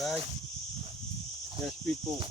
Alright, yes people,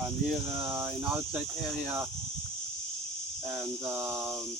I'm here in the outside area and I'm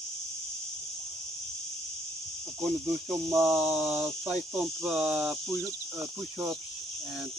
gonna do some 5 pump push-ups and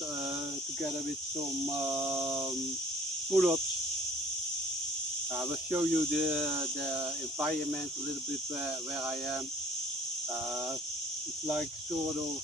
together with some pull-ups. I will show you the environment a little bit where I am. It's like sort of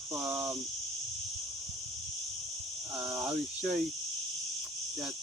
how you say that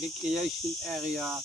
recreation area,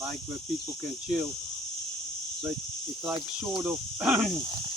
like where people can chill, but it's like sort of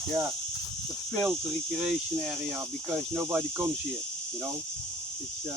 yeah, a filled recreation area because nobody comes here, you know. It's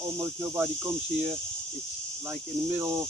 almost nobody comes here. It's like in the middle of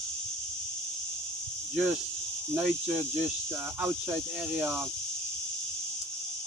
just nature, just outside area.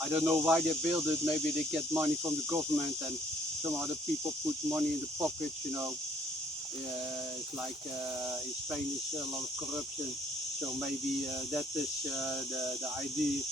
I don't know why they build it. Maybe they get money from the government and some other people put money in the pockets, you know. It's like in Spain is a lot of corruption, so maybe that is the idea.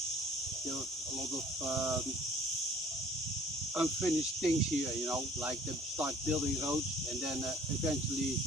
There are a lot of unfinished things here, you know, like they start building roads and then eventually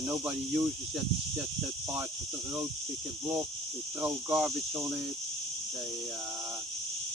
nobody uses that part of the road. They get blocked, they throw garbage on it, they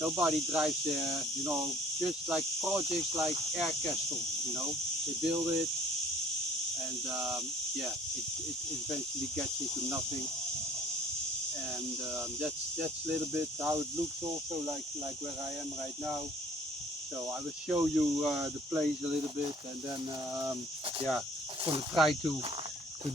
nobody drives there, you know, just like projects like Air Castle, you know, they build it and yeah, it eventually gets into nothing. And that's a little bit how it looks also, like where I am right now. So I will show you the place a little bit and then yeah, I'm going to try to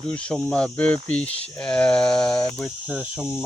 do some burpees with some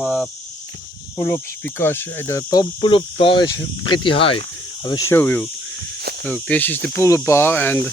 pull-ups because the pull-up bar is pretty high. I will show you. So this is the pull-up bar and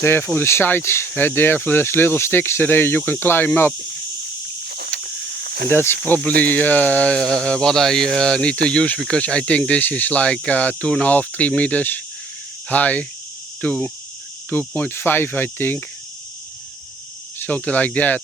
they have on the sides, they have these little sticks that you can climb up. And that's probably what I need to use because I think this is like 2.5–3 meters high to 2.5 I think. Something like that.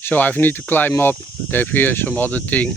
So I need to climb up. They have here some other thing.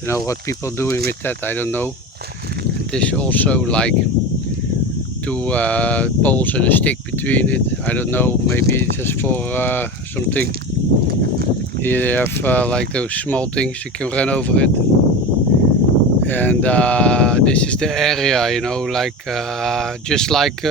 You know what people are doing with that, I don't know. And this also like 2 poles and a stick between it. I don't know, maybe it's just for something. Here they have like those small things you can run over it. And this is the area, you know, like just like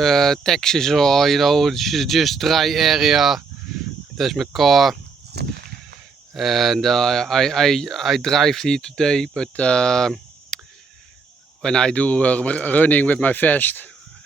Texas, or you know, it's just dry area. There's my car. And I drive here today, but when I do running with my vest,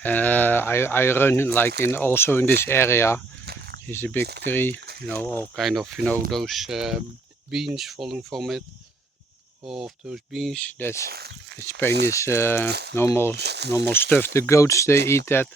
I run like also in this area. There's a big tree, you know, all kind of, you know, those beans falling from it. All of those beans, that's in Spain is normal stuff. The goats, they eat that.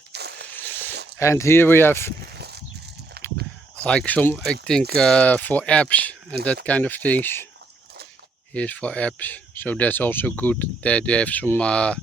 And here we have like some, I think for apps and that kind of things. Here's for apps, so that's also good. They have some where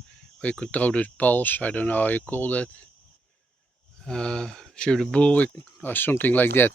you control those balls. I don't know how you call that. Shoot a bull or something like that.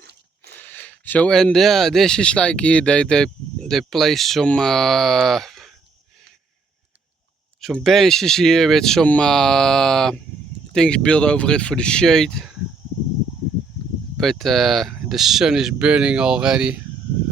So and this is like here they place some benches here with some things built over it for the shade. But the sun is burning already.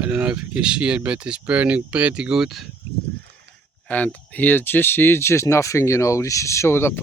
I don't know if you can see it, but it's burning pretty good. And here's just nothing, you know. This is sort of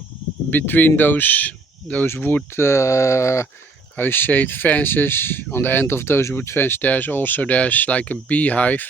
between those wood, how you say it, fences. On the end of those wood fences, there's like a beehive.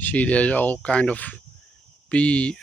See, there's all kind of bee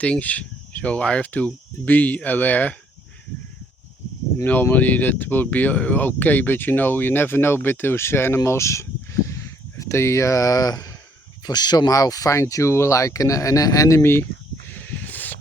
things. So I have to be aware. Normally that would be okay, but you know, you never know with those animals if they for somehow find you like an enemy.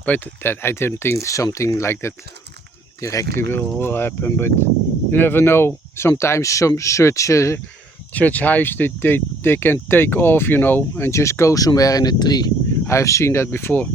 But that I don't think something like that directly will happen. But you never know. Sometimes some such hives they can take off, you know, and just go somewhere in a tree. I've seen that before.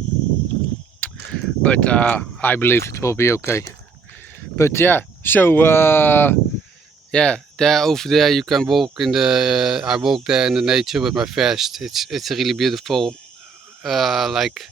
But I believe it will be okay. But yeah, so yeah, over there you can walk in the. I walk there in the nature with my vest. It's really beautiful. Like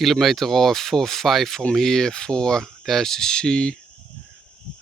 kilometer or 4 or 5 from here. There's the sea.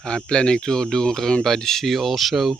I'm planning to do a run by the sea also.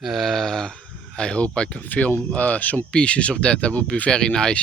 I hope I can film some pieces of that. That would be very nice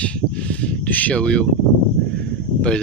to show you. But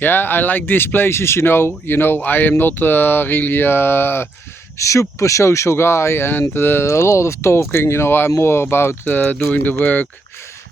yeah, I like these places. You know, I am not really a super social guy and a lot of talking. You know, I'm more about doing the work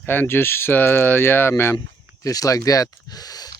and just yeah, man, just like that.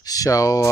So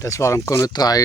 that's what I'm gonna try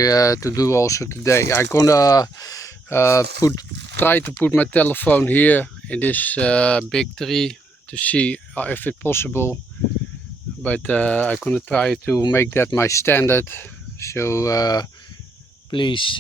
to do also today. I'm gonna try to put my telephone here in this big tree to see if it's possible. But I'm gonna try to make that my standard. So please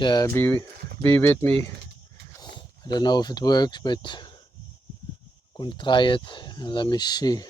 be with me. I don't know if it works, but I'm gonna try it. And let me see.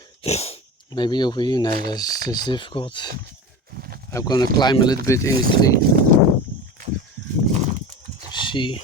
Maybe over here. No, that's difficult. I'm gonna climb a little bit in the tree to see.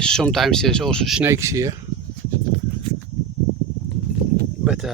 Sometimes there's also snakes here, but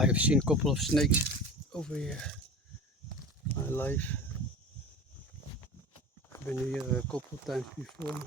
I have seen a couple of snakes over here in my life. I've been here a couple of times before.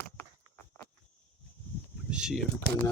Let's see if we can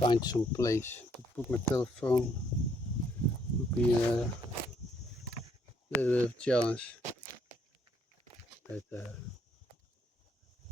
find some place to put my telephone. Would be a little bit of a challenge. But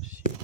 see.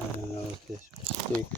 I don't know if this will stick.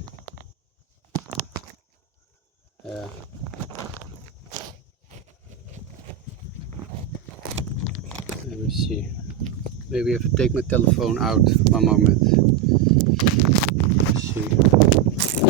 Let me see. Maybe if I take my telephone out, one moment. Let's see.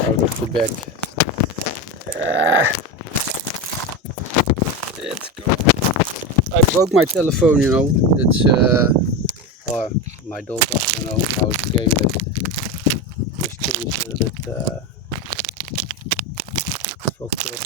Out of the bag. Let's go. I broke my telephone, you know. That's or my daughter. I don't know how it came, but this thing is a little bit fucked up.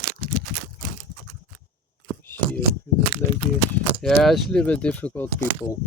See if it like this. Yeah, it's a little bit difficult, people.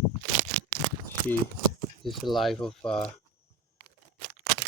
See, this is the life of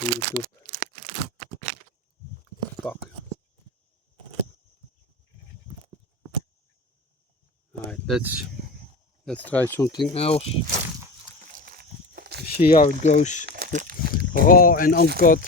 YouTube. Fuck. Alright, let's try something else. See how it goes. Raw and uncut.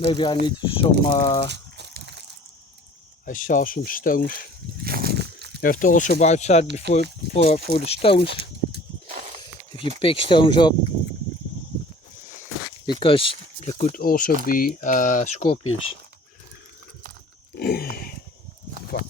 Maybe I need some. I saw some stones. You have to also go outside before for the stones. If you pick stones up, because there could also be scorpions. Fuck.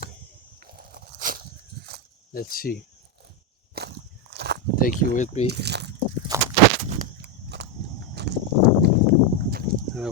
Let's see. Take you with me.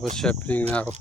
What's happening now?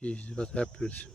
Jesus, what happens?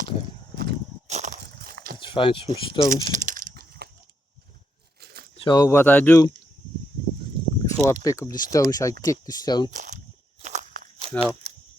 Okay. Let's find some stones. So what I do before I pick up the stones, I kick the stone. You know,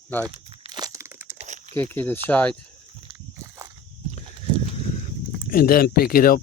like kick it aside and then pick it up,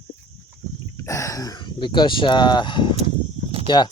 because yeah,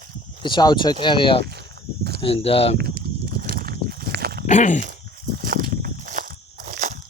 it's outside area, and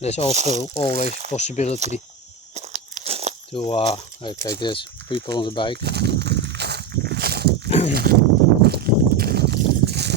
there's also always possibility to okay, there's people on the bike.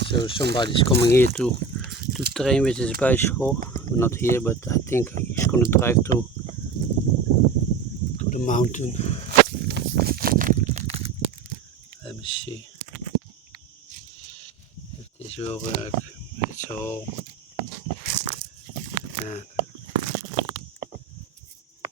So somebody's coming here to train with his bicycle. Not here, but I think he's gonna drive to the mountain. Let me see if this will work. It's all.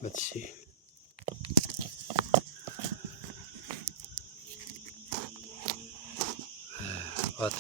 Let's see. What?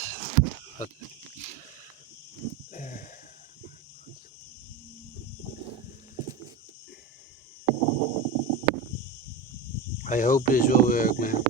I hope this will work, man.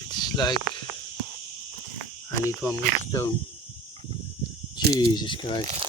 It's like I need one more stone. Jesus Christ.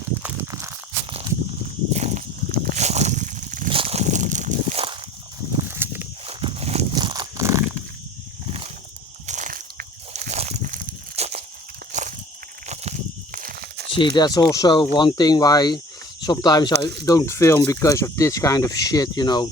See, that's also one thing why sometimes I don't film, because of this kind of shit, you know,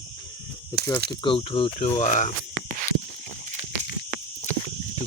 that you have to go through to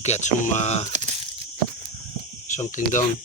get something done.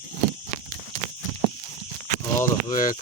A lot of work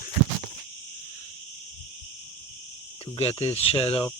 to get this set up,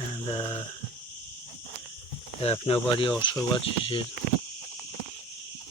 and if nobody also watches it,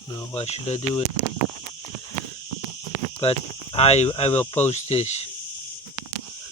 well, why should I do it? But I will post this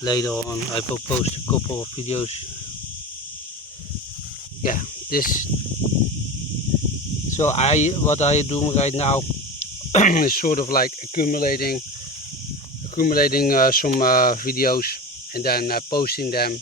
later on. I will post a couple of videos. Yeah, this. So what I do right now is sort of like accumulating some videos, and then posting them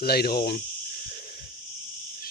later on.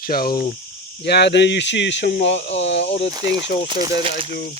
So yeah, then you see some other things also that I do.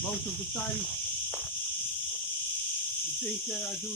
Most of the time, the things that I do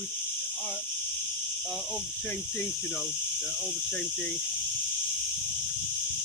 are all the same things, you know. They're all the same things.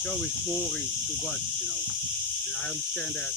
So it's boring to watch, you know. And I understand that.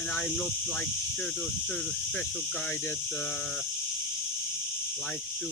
And I'm not like sort of special guy that likes to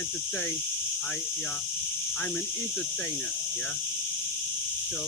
entertain. I'm an entertainer. Yeah. So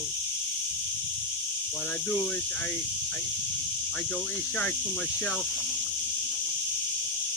what I do is I go inside for myself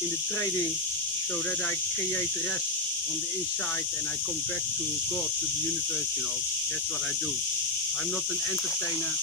in the training, so that I create rest on the inside, and I come back to God, to the universe, you know. That's what I do. I'm not an entertainer.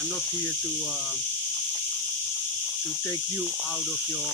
I'm not here to take you out of your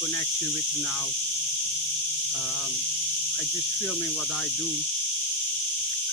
connection with the now. I just filming what I do,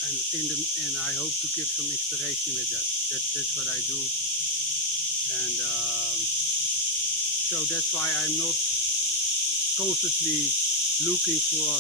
and I hope to give some inspiration with that. That's what I do, and so that's why I'm not constantly looking for,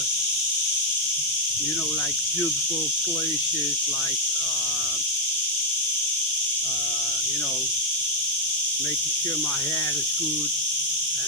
you know, like beautiful places, like you know, making sure my hair is good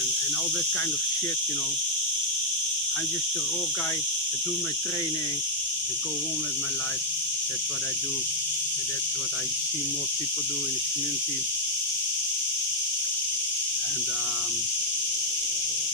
and all that kind of shit, you know. I'm just a raw guy. I do my training and go on with my life. That's what I do, and that's what I see more people do in this community. And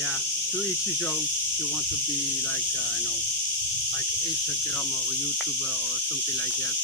yeah, to each his own. If you want to be like, you know, like Instagram or YouTuber or something like that,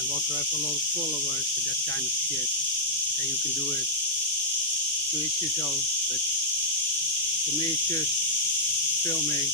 and want to have a lot of followers and that kind of shit, then you can do it. To each his own. But for me, it's just filming,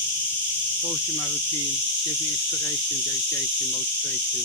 posting my routine, giving inspiration, dedication, motivation,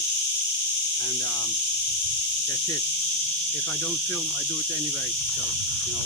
and that's it. If I don't film, I do it anyway. So, you know,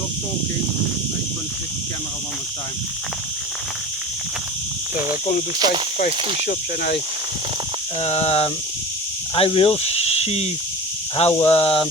enough talking. I'm going to set the camera one more time. So I'm going to do five push-ups, and I will see how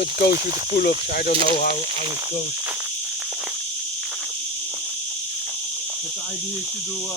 it goes with the pull-ups. I don't know how it goes. But the idea is to do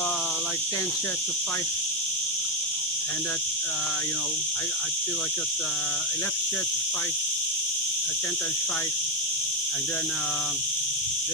like 10 sets of 5, and that you know, I feel I got 11 sets of 5, 10 times 5, and then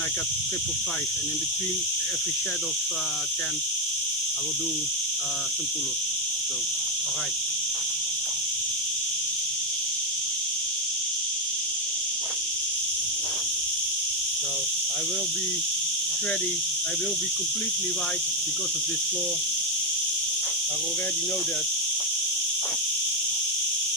I got triple 5, and in between every set of 10, I will do some pull-ups. So, all right. So I will be sweaty. I will be completely white because of this floor. I already know that,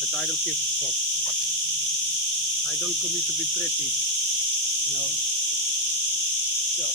but I don't give a fuck. I don't come here to be pretty, you know. So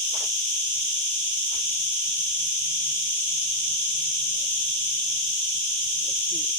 let's see.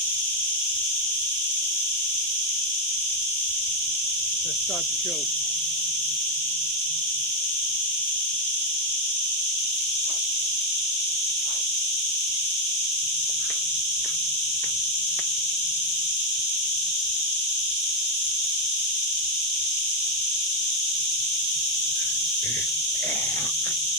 Let's start the show.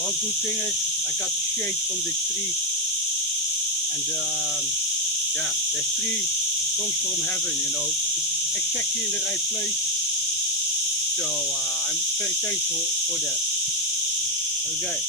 One good thing is I got the shade from this tree, and yeah, this tree comes from heaven, you know. exactly in the right place. So I'm very thankful for that. Okay.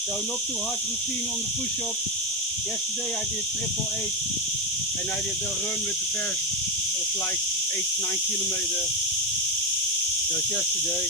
So not too hard routine on the push-up. Yesterday I did 888 and I did a run with the vest of like 8-9 kilometers. That's yesterday.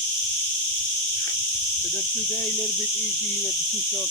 So that's today a little bit easy with the push-up.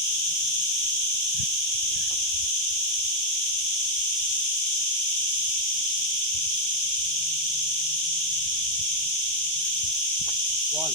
One.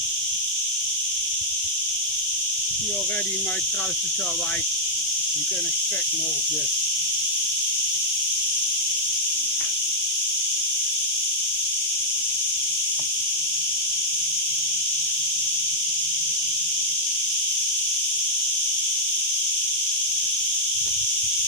See already my trousers are white. You can expect more of this.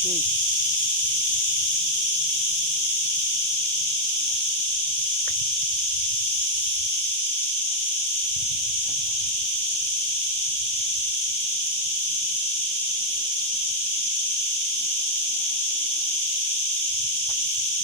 Two.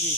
3.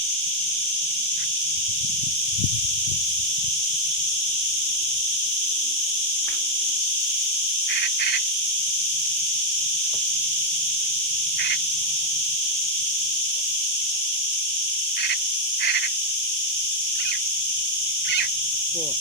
4.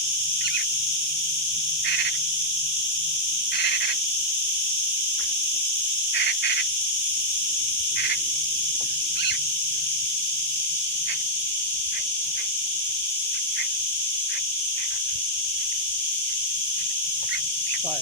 5.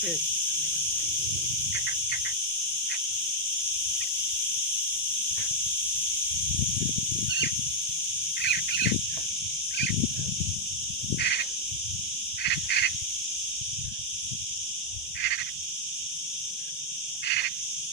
6.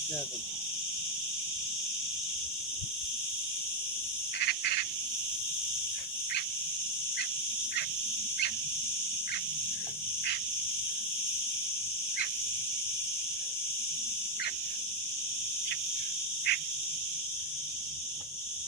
7.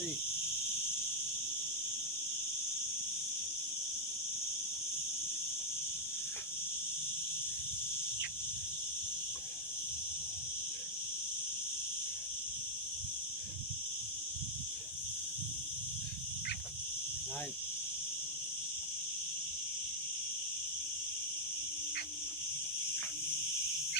8. Nine.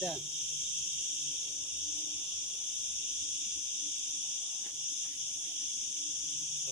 10.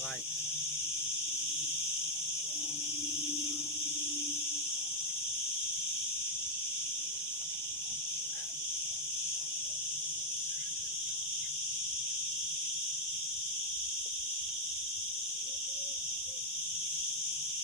Right.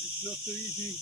It's not so easy.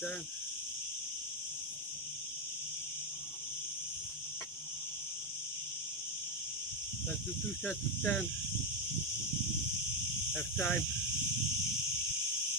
10. Let's do 2 sets of 10. Have time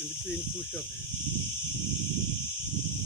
in between push-ups.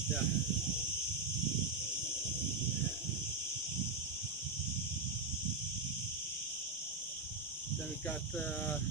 Yeah. Then we got at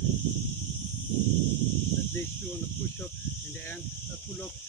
least 2 on the push-up in the end. Pull-ups.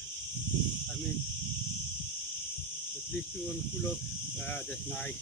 I mean, at least 2 on the pull-ups. That's nice.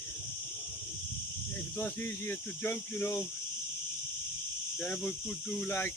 If it was easier to jump, then we could do like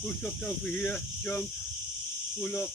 push-ups over here, jump, pull-up,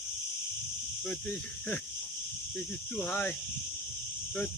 but this, this is too high. But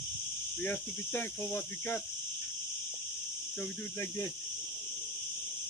we have to be thankful what we got. So we do it like this.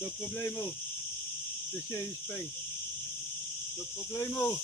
No problemo. They say in Spain. No problemo.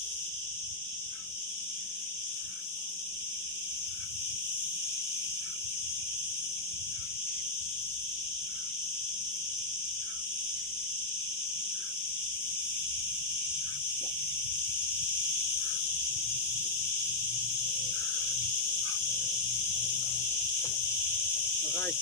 Alright.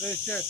First set.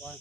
One.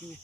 2.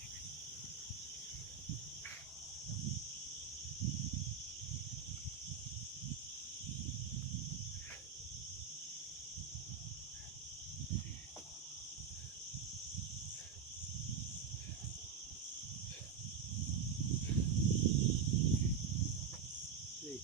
3.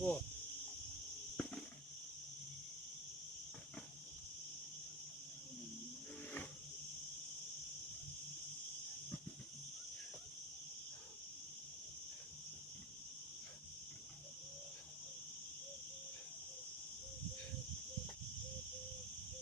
4.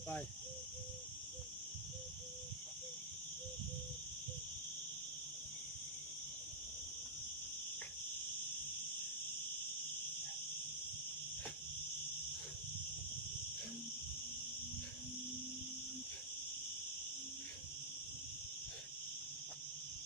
5.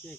6.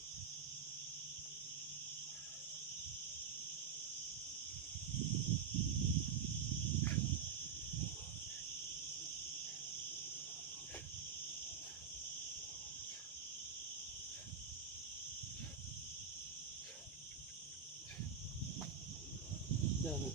7.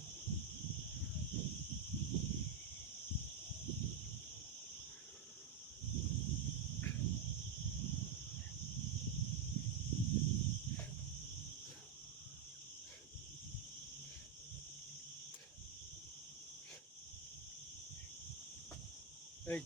8.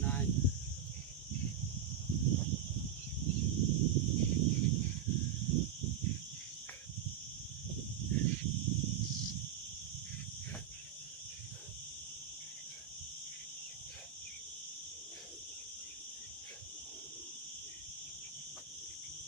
9.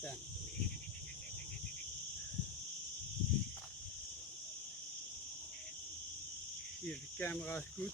10. See if the camera is good.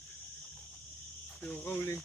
Still rolling.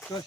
Because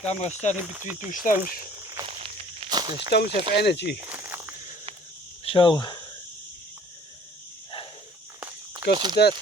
camera is standing between 2 stones. The stones have energy. So because of that,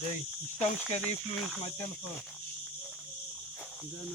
the stones can influence my telephone. And then,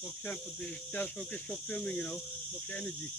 for example, the telephone can stop filming, you know, of the energy.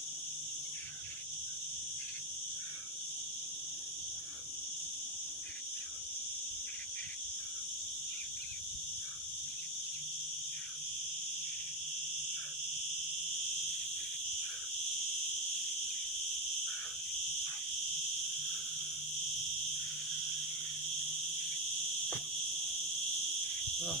Oh,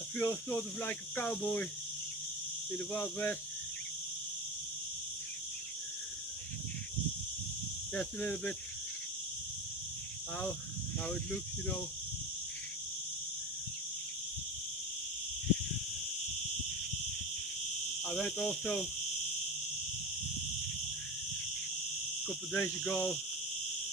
I feel sort of like a cowboy in the Wild West. That's a little bit how it looks, you know. I went also a couple of days ago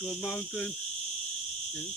to a mountain, and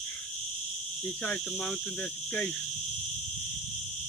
inside the mountain there's a cave,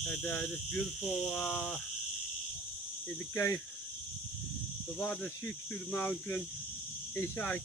and it's beautiful. In the cave, the water seeps to the mountain inside,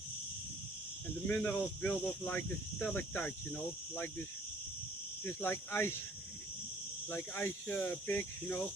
and the minerals build up like this stalactites, you know, like this, just like ice pigs, you know,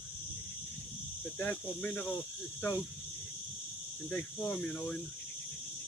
but then for minerals and stones, and they form, you know, in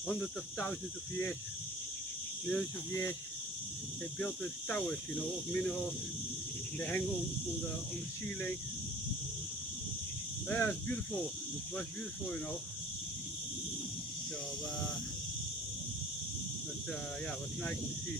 hundreds of thousands of years, millions of years. They built these towers, you know, of minerals. They hang on the ceiling. Yeah, it's beautiful. It was beautiful, you know. So, yeah, it was nice to see.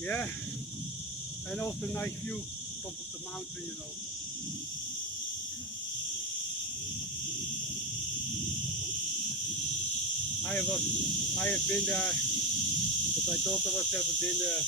Yeah, and also nice view top of the mountain, you know. I have been there, but my daughter was never been there.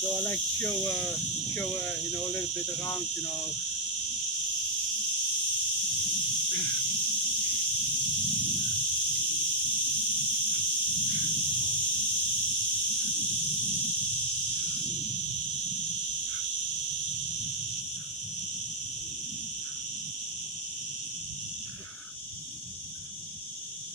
So I like to show you know, a little bit around, you know.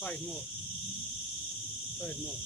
5 more, 5 more.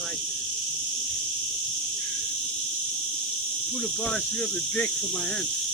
Right. Pull bar is really big for my hands.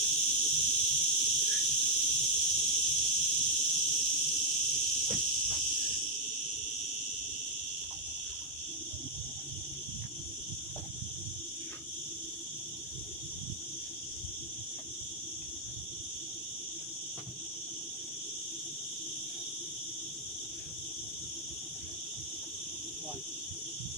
One.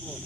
Four.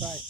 Five.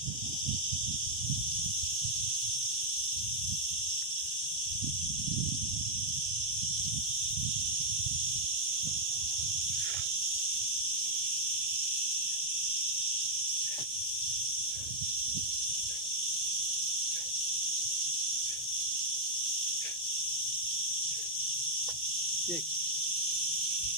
Six.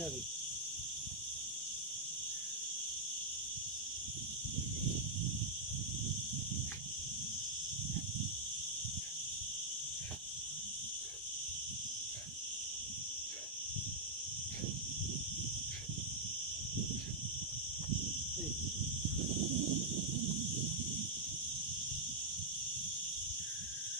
7.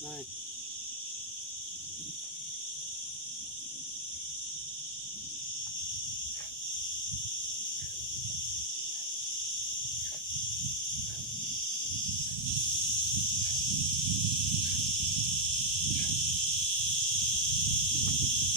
Nine.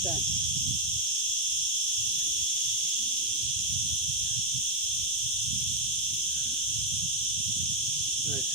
Ten. Right.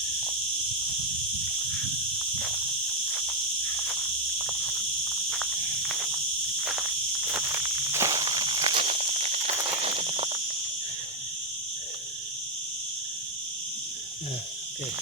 Okay.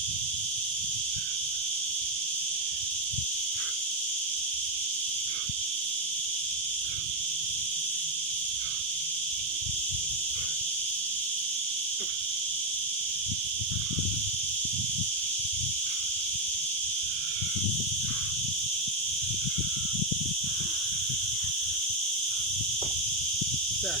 Ten.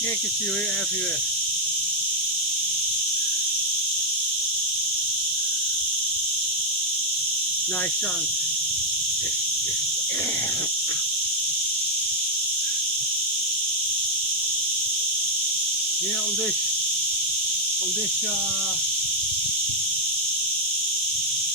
Crickets you hear everywhere. Nice sound. Here on this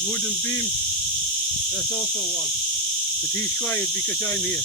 wooden beam, there's also one, but he's quiet because I'm here.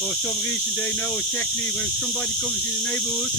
For some reason they know exactly when somebody comes in the neighborhood,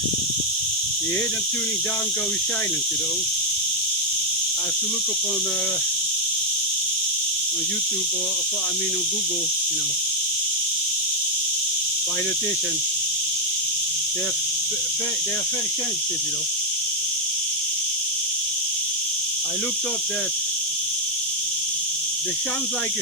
you hear them tuning down, going silent, you know. I have to look up on YouTube or I mean on Google, you know, why that is, and they are very sensitive, you know. I looked up that they sound like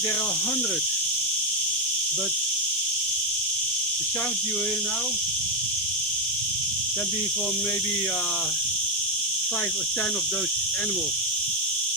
there are 100, but the sound you hear now can be from maybe 5 or 10 of those animals,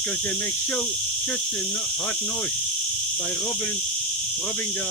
because they make such a hard noise by rubbing the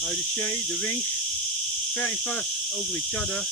how to say, the wings very fast over each other.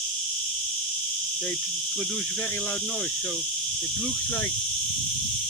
They produce very loud noise, so it looks like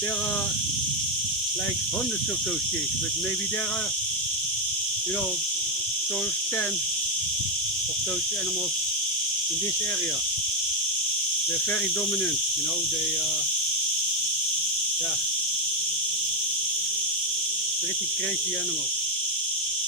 there are like hundreds of those things, but maybe there are, you know, sort of 10 of those animals in this area. They're very dominant, you know. They yeah, pretty crazy animals,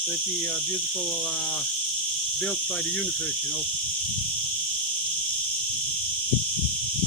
pretty beautiful, built by the universe, you know.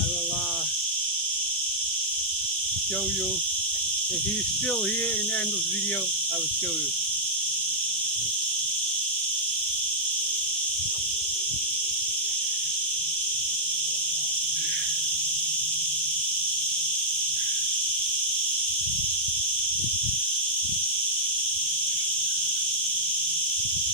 I will show you, if he's still here in the end of the video, I will show you.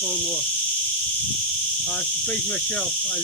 4 more. I have to pace myself. I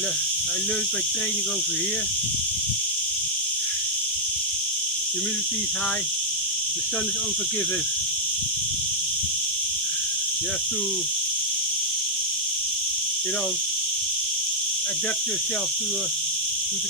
learned by training over here. Humidity is high. The sun is unforgiving. You have to, adapt yourself to the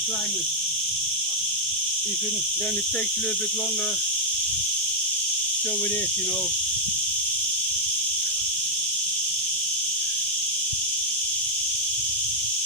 climate. Even then it takes a little bit longer. So it is,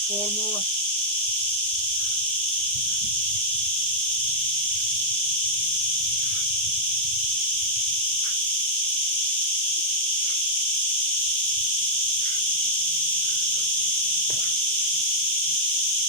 4 more.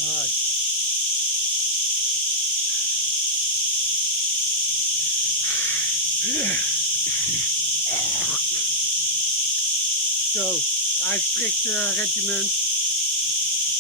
Alright. So, I have strict regimen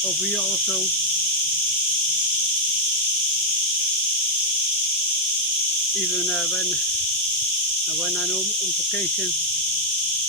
over here also. Even when I'm on vacation,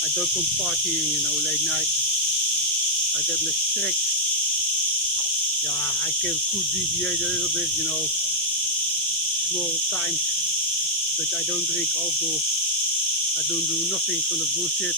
I don't come partying, late night. I get my strict. Yeah, I can could deviate a little bit, small times, but I don't drink alcohol. I don't do nothing from the bullshit.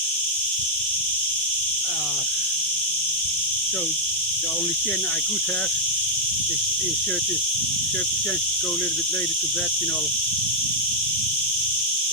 So the only sin I could have is in certain circumstances go a little bit later to bed,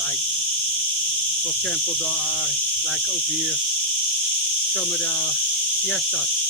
like for example there are, like over here, some of the fiestas.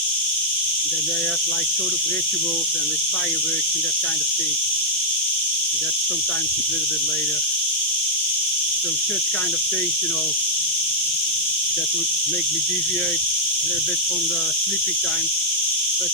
Then they have like sort of rituals and with fireworks and that kind of thing. And that sometimes is a little bit later. So such kind of things, that would make me deviate a little bit from the sleeping time. But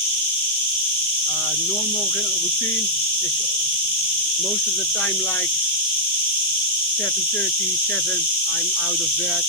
normal routine is most of the time like 7:30, 7, I'm out of bed,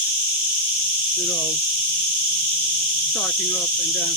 starting up and then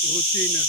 routine, and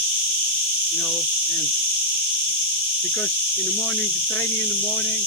because in the morning, the training in the morning,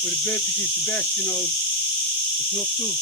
for the burpees is the best, it's not so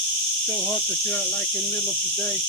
hot as like in the middle of the day.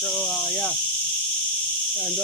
So yeah, and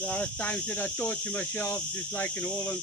there are times that I torture myself, just like in Holland.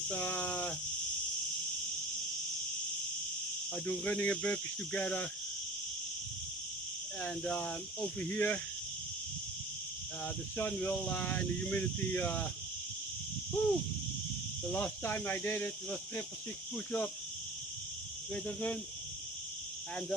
I do running and burpees together, and over here the sun will and the humidity. The last time I did it was 666 push-ups with a run, and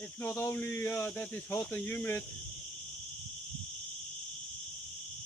it's not only that it's hot and humid.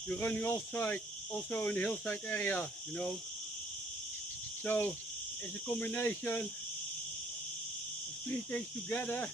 You're running also in the hillside area, So it's a combination of 3 things together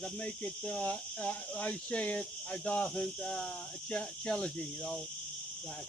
that make it, how you say it, uitdagend, challenging, like.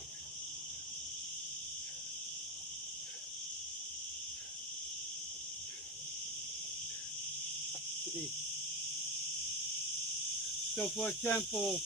So for example,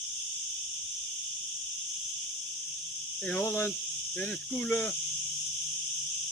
in Holland, in a schooler,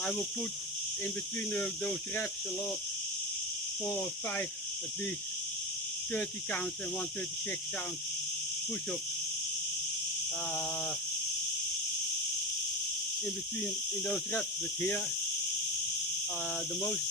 I will put in between those reps a lot, 4 or 5 at least, 30 count and 136 count push-ups. In between in those reps, but here the most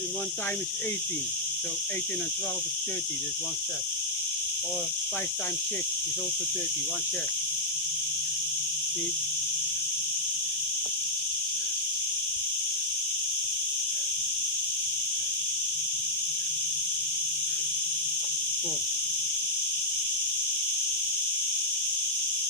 in one time is 18. So 18 and 12 is 30, that's one set. Or 5 times 6 is also 30, one set. See? Cool.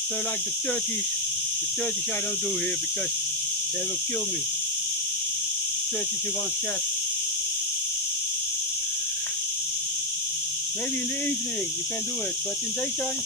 So like the 30s I don't do here because they will kill me. 30s in one set. Maybe in the evening you can do it, but in daytime,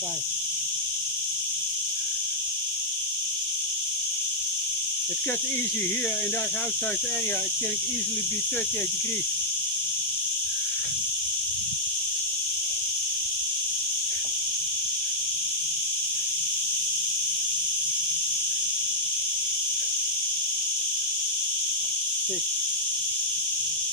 Fine. It gets easy here in that outside area. It can easily be 38 degrees. Six.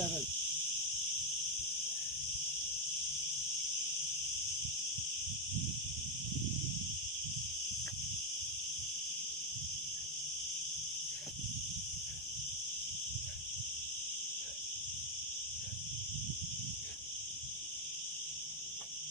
7.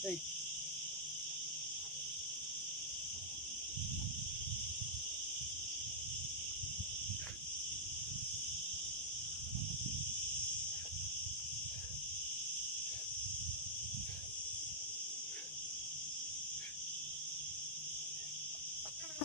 8.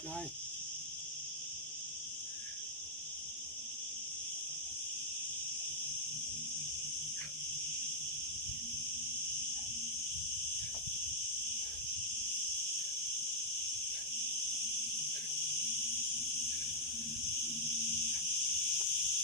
9.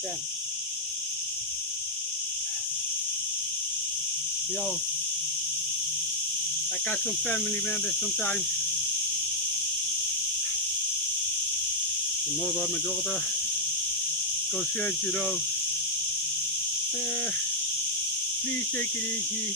10. You know, I got some family members sometimes. My mother, my daughter, concerned, you know. Please take it easy.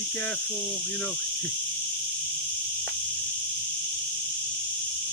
Be careful, you know.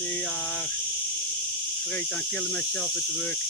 They are afraid I'm killing myself at work.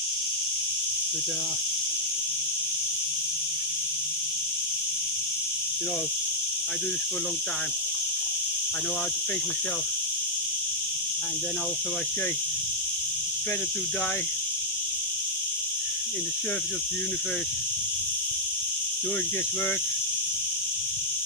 But you know, I do this for a long time. I know how to pace myself. And then also I say, it's better to die in the service of the universe doing this work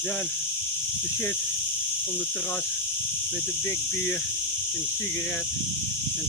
than to sit on the terrace with a big beer and a cigarette and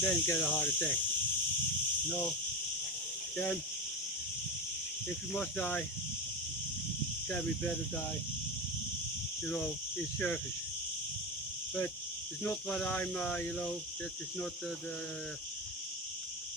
then get a heart attack. No, then if you must die, then we better die, you know, in service. But it's not what I'm, you know, that is not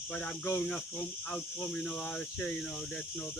what I'm going out from, you know, I would say, you know, that's not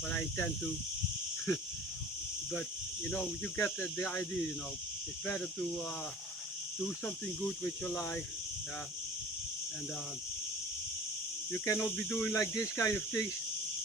what I intend to. But, you know, you get the idea, you know. It's better to do something good with your life, yeah. And you cannot be doing like this kind of things,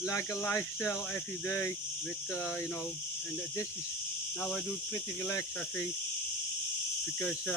like a lifestyle every day with, you know, and this is, now I do it pretty relaxed, I think, because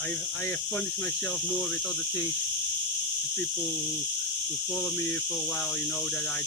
I have punished myself more with other things. The people who follow me for a while, you know that I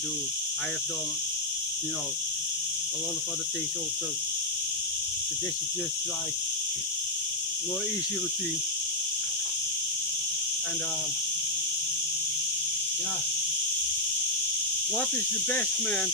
have done, you know, a lot of other things also. So this is just like more easy routine. And yeah, what is the best, man?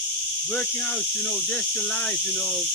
Working out, you know, that's the life, you know.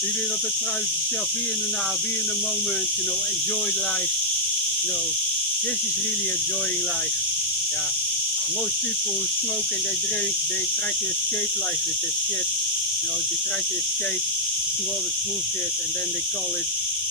Be weer op het truis yourself, be in the now, be in the moment, you know, enjoy life. You know, this is really enjoying life. Yeah. Most people who smoke and they drink, they try to escape life with that shit. You know, they try to escape to all this bullshit and then they call it,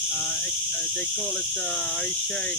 how you say,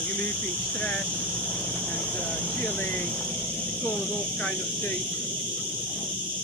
relieving stress and chilling, they call it all kind of things.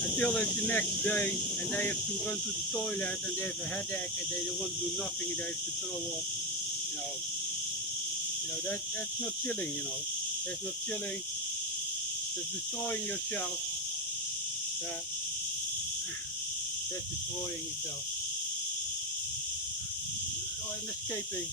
Until it's the next day and they have to run to the toilet and they have a headache and they don't want to do nothing and they have to throw up. You know that's not chilling, you know. That's not chilling. That's destroying yourself. That's destroying yourself. Oh, I'm escaping.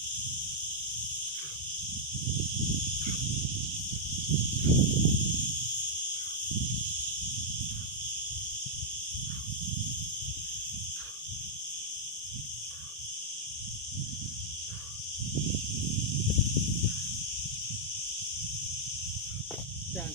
Ten.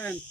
And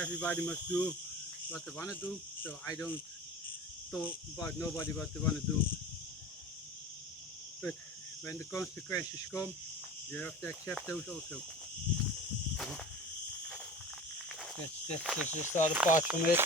everybody must do what they want to do. So I don't talk about nobody what they want to do. But when the consequences come, you have to accept those also. That's just the other part from it.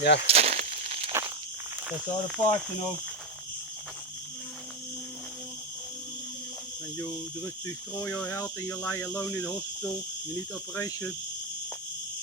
Yeah, that's the other part, you know. When you destroy your health and you lie alone in the hospital, you need operation,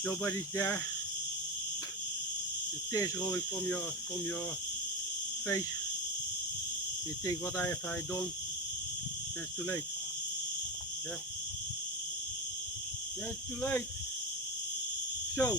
nobody's there, the tears rolling from your face. You think, what have I done? Then it's too late. Yeah, then it's too late. So,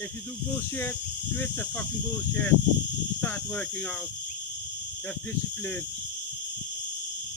if you do bullshit, quit the fucking bullshit. Start working out. Have discipline.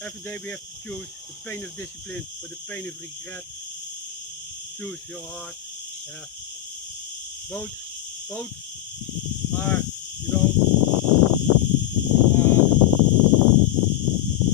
Every day we have to choose the pain of discipline or the pain of regret. Choose your heart. Yeah. Both are, you know,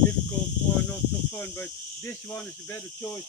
difficult or not so fun, but this one is a better choice.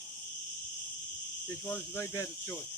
This one is a way better choice.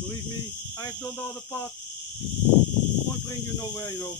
Believe me, I've done the other part. Won't bring you nowhere, you know.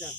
Yeah.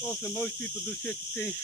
Also, most people do certain things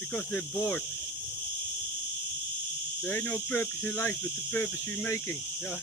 because they're bored. There ain't no purpose in life but the purpose we're making. Yeah.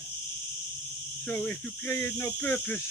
So if you create no purpose,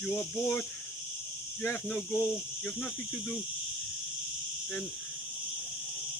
you are bored, you have no goal, you have nothing to do, and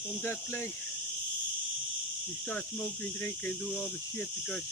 from that place you start smoking, drinking, do all the shit because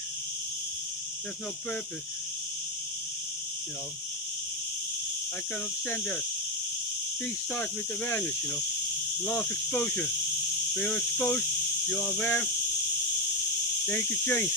there's no purpose. You know, I can understand that. Things start with awareness, you know. Law of exposure. When you're exposed, you're aware, then you can change.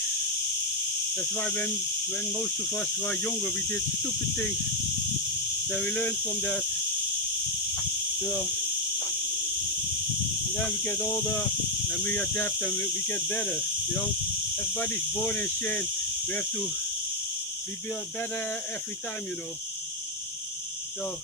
That's why when most of us were younger, we did stupid things. Then we learned from that. You know, and then we get older and we adapt and we get better. You know, everybody's born in sin. We have to be better every time, you know. So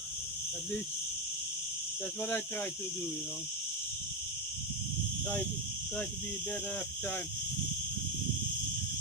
at least that's what I try to do, you know. Try to be better every time.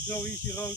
No easy road.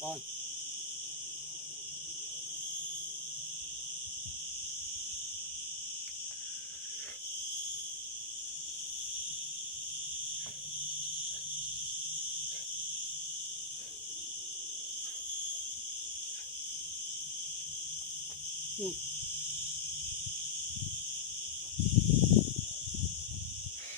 One. 2.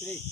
3.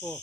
4.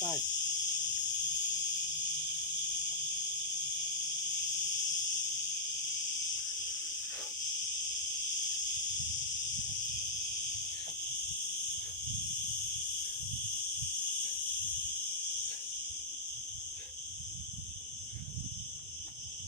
5.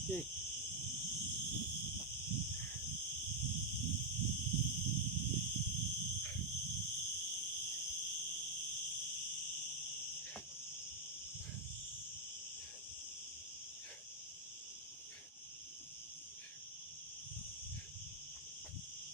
6,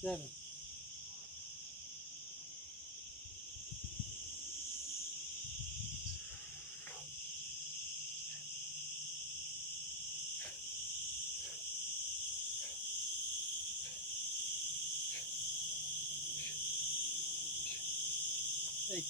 7, 8,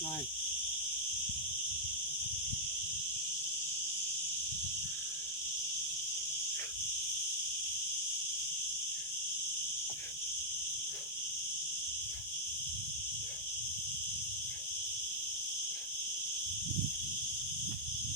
9,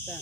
10.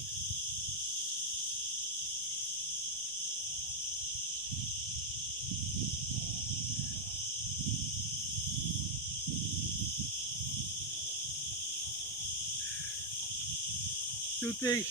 Two things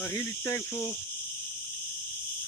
I'm really thankful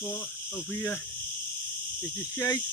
for over here is the shade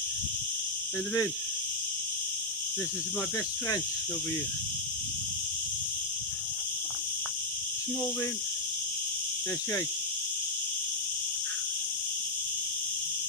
and the wind. This is my best friends over here. Small wind and shade.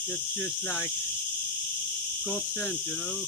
That's just like God sent, you know.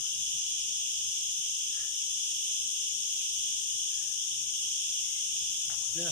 Yeah.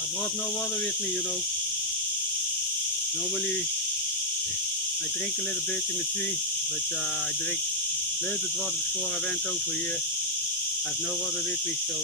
I brought no water with me, you know. Normally I drink a little bit in between, but I drink a little bit water before I went over here. I have no water with me, so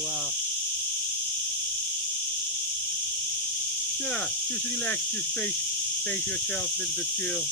yeah, just relax, just pace yourself, a little bit chill.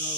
No,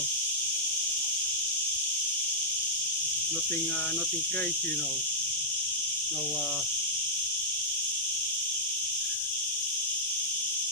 nothing crazy, you know. No,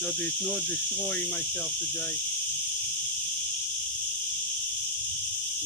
not destroying myself today.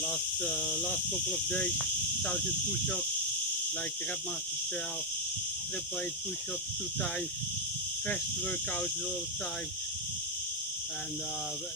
Last couple of days, 1,000 push-ups, like rep master style, 888 push-ups 2 times, fast workouts all the time, and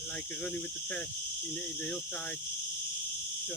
like running with the fast in the hillside. So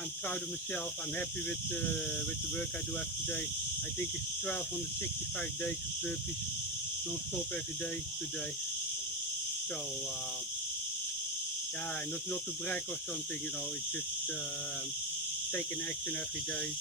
I'm proud of myself. I'm happy with the work I do every day. I think it's 1,265 days of burpees, non-stop every day today. So yeah, not to brag or something, you know. It's just taking action every day.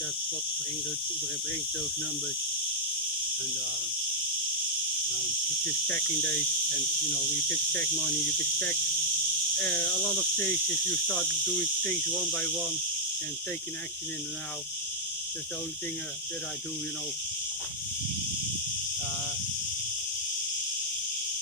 That's what brings those numbers. And it's just stacking days, and you know, you can stack money, you can stack a lot of things if you start doing things one by one and taking action in and out. That's the only thing that I do, you know.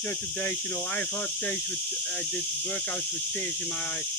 Certain days, you know, I've had days with I did workouts with tears in my eyes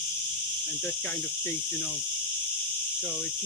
and that kind of things, you know. So it's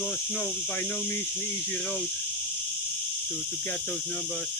by no means an easy road to get those numbers.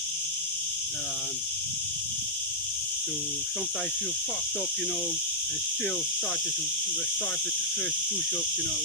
To sometimes feel fucked up, you know, and still start with the first push-up, you know,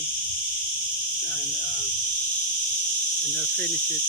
and then finish it.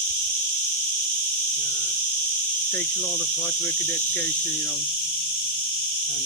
Takes a lot of hard work and dedication, you know, and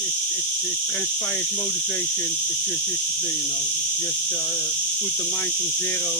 it transpires motivation. It's just discipline, you know. It's just put the mind on zero,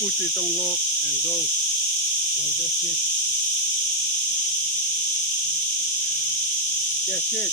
put it on lock, and go. Oh, that's it. That's it.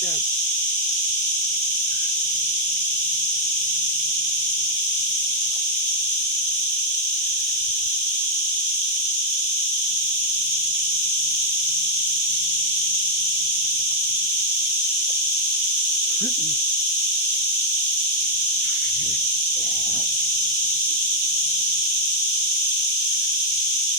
10.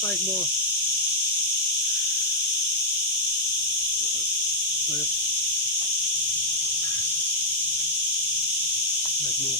Five more. Yes. 5 more.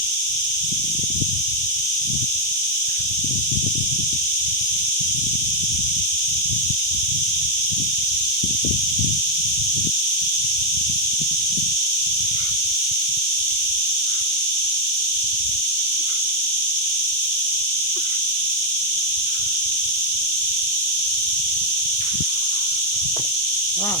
Ah,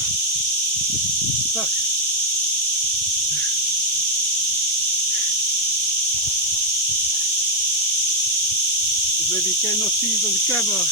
fuck. Maybe you cannot see it on the camera.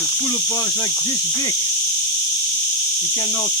The pull-up bar is like this big. You cannot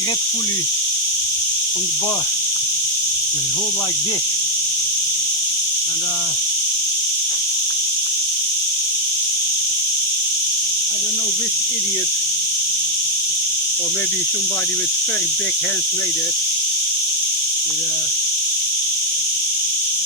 grip fully on the bar. You hold like this. And I don't know which idiot, or maybe somebody with very big hands made it. But,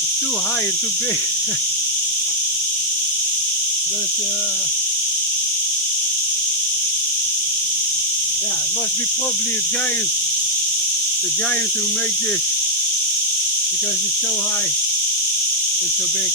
it's too high and too big. But yeah, it must be probably a giant, the giant who made this, because it's so high and so big.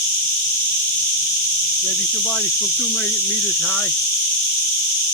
Maybe somebody's from 2 meters high.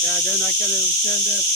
Yeah, then I can understand that.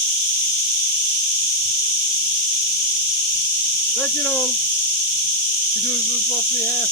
But you know, we do it with what we have.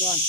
One.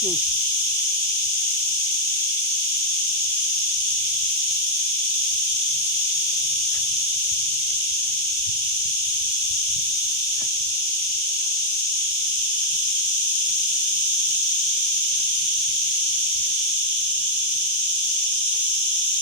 2.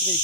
3.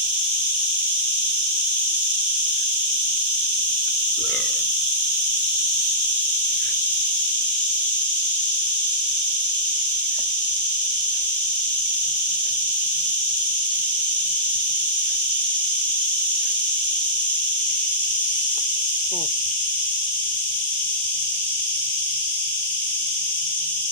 4.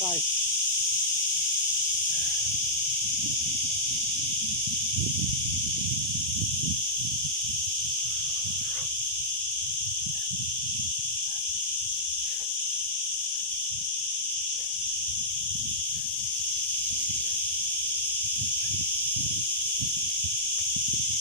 5. 6.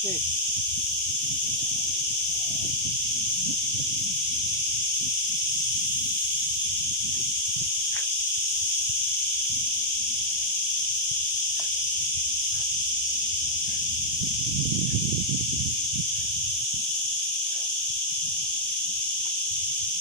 Okay.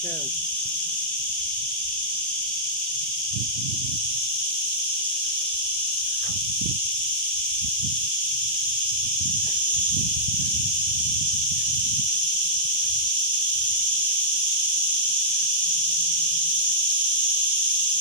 Yeah.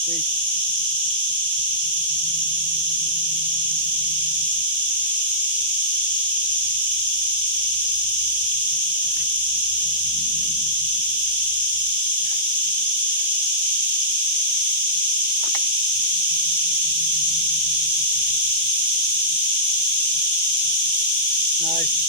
Okay. Nice.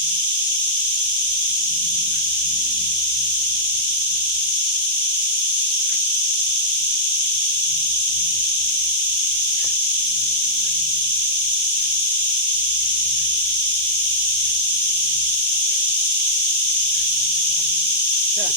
Yeah.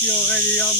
See already how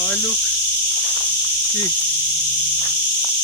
I look. See,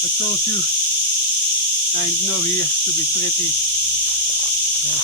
I told you I know here to be pretty. Yeah.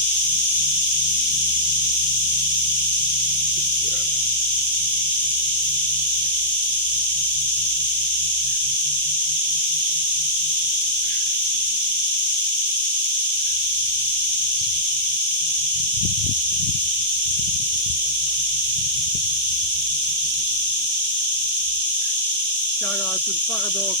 Shout out to the Paradox,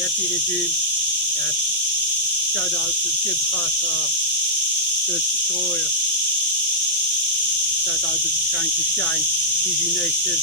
Yeti regime. Yes. Shout out to Chip Gasa, Dutch Destroyer. Shout out to the Trying to Shine, TV Nation.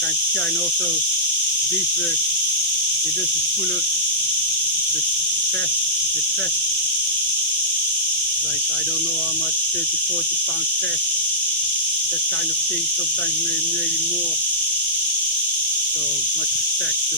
Trying to Shine also, Beastwork. He does his pull-ups with vests. Like, I don't know how much, 30, 40 pound vest. That kind of thing, sometimes maybe more. So much respect to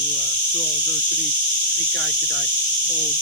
all those three guys that all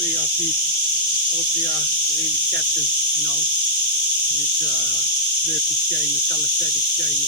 three are beasts, all three are really captains, you know, in this burpees game and calisthenics game.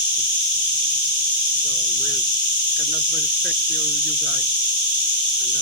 So man, I got nothing but respect for you guys, and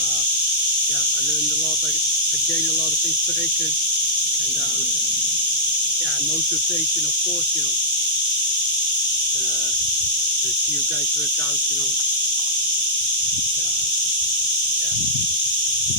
yeah, I learned a lot. I gained a lot of inspiration, and yeah, motivation, of course, you know. I see you guys work out, you know. Yeah,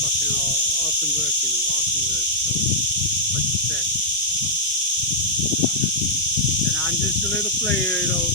fucking awesome work, you know, awesome work. So much respect. And I'm just a little player, you know.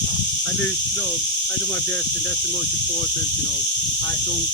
I do my best, and that's the most important, you know. I've done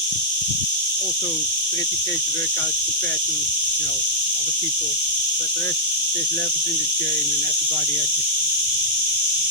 also pretty crazy workouts compared to, you know, other people. But there's levels in this game, and everybody has his,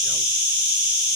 you know,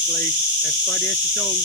place. Everybody has his own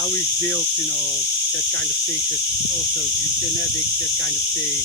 how he's built, you know, that kind of thing. Also genetics, that kind of thing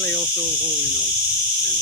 play also a role, you know. And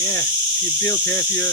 yeah, if you build heavier,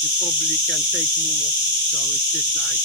you probably can take more. So it's just like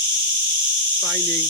finding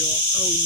your own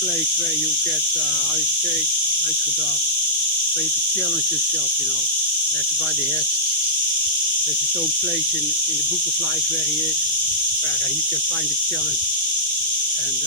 place where you get how you say uitgedaagd, where you can challenge yourself, you know. And everybody has his own place in the book of life where he is, where he can find a challenge. And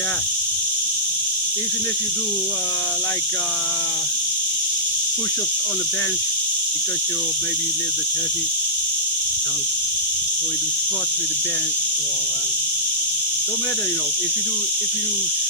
yeah, even if you do like push-ups on the bench because you're maybe a little bit heavy, you know, or you do squats with the bench, or don't matter, you know. If you do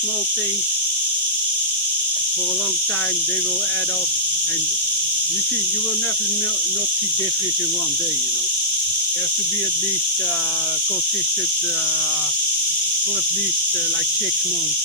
small things for a long time, they will add up, and you will never not see difference in one day, you know. You have to be at least consistent for at least like 6 months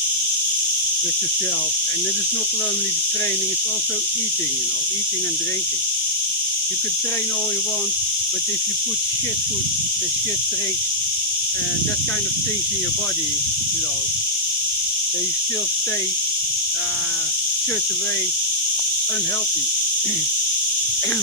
with yourself. And it is not only the training, it's also eating, you know, eating and drinking. You can train all you want, but if you put shit food and shit drink and that kind of things in your body, you know, then you still stay certain way unhealthy.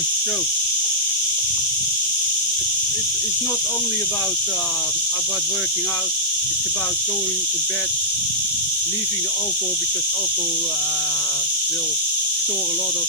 So it's not only about working out. It's about going to bed, leaving the alcohol, because alcohol will store a lot of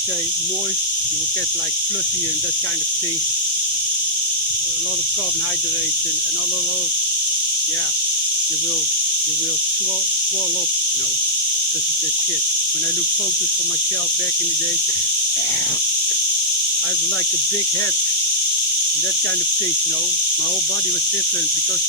say moist. You will get like fluffy and that kind of things. A lot of carbohydrates and a lot of, yeah, you will swell up, you know, because of that shit. When I look photos for myself back in the day, I have like a big head, and that kind of thing, you know. My whole body was different because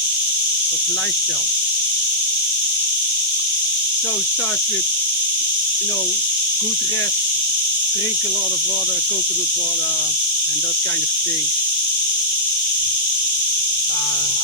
of the lifestyle. So it starts with, you know, good rest, drink a lot of water, coconut water, and that kind of thing.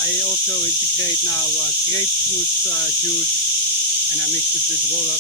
I also integrate now grapefruit juice, and I mix it with water.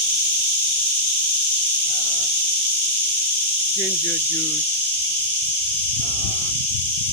Ginger juice,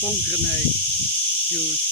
pomegranate juice,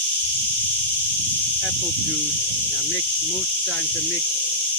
apple juice. I mix, most times I mix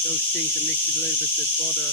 those things. I mix it a little bit with water.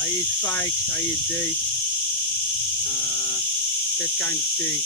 I eat figs, I eat dates, that kind of thing.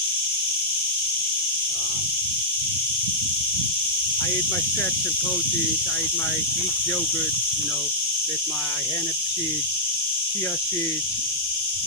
I eat my fats and proteins. I eat my Greek yogurt, you know, with my hennep seeds, chia seeds,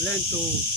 lentils,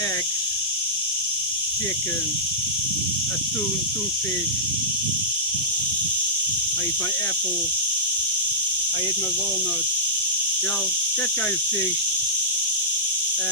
eggs, chicken, tuna fish. I eat my apple. I eat my walnuts. You know, that kind of thing.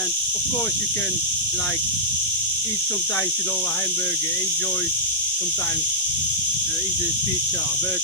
And of course you can like eat sometimes, you know, a hamburger, enjoy sometimes eat a pizza, but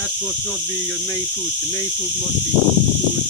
that must not be your main food. The main food must be good food.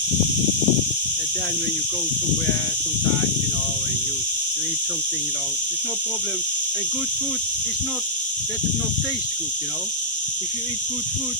And then when you go somewhere sometimes, you know, and you eat something, you know, there's no problem. And good food is not, that does not taste good, you know. If you eat good food,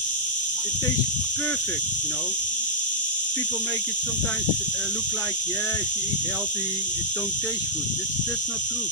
it tastes perfect, you know. People make it sometimes look like, yeah, if you eat healthy, it don't taste good. That's not true.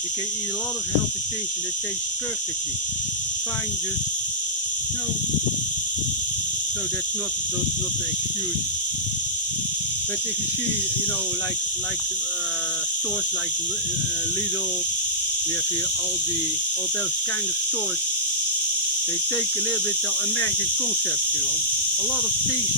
You can eat a lot of healthy things and it tastes perfectly fine, just, you know. So that's not the excuse. But if you see, you know, like stores like Lidl, we have here all those kind of stores, they take a little bit the American concept, you know. A lot of things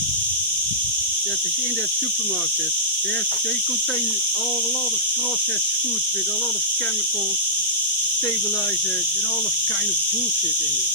that is in that supermarket, they contain a lot of processed foods with a lot of chemicals, stabilizers, and all of kind of bullshit in it.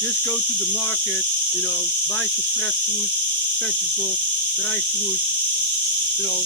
Just go to the market, you know, buy some fresh fruits, vegetables, dry fruits, you know,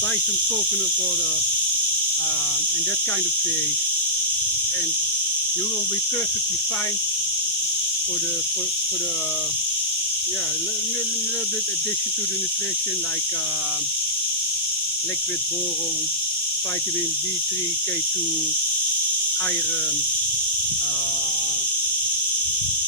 buy some coconut water, and that kind of thing, and you will be perfectly fine for the yeah, a little bit addition to the nutrition, like liquid boron, vitamin D3, K2, iron,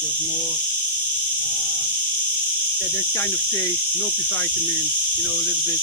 there's more, yeah, that kind of things, multivitamin, you know, a little bit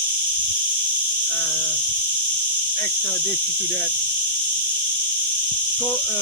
extra addition to that.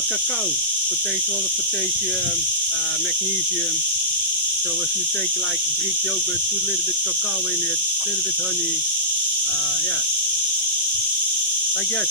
Cacao contains a lot of potassium, magnesium. So if you take like a Greek yogurt, put a little bit cacao in it, a little bit honey, yeah, like that.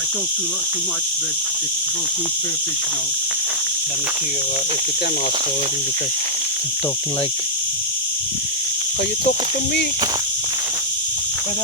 I talk too much, but it's for good purpose, you know. Let me see if the camera's recording, because I'm talking like, are you talking to me? But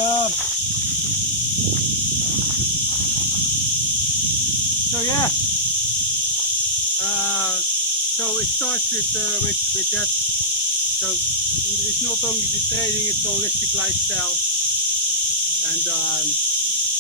so yeah. So it starts with that. So it's not only the training, it's holistic lifestyle, and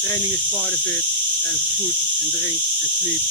training is part of it, and food and drink and sleep,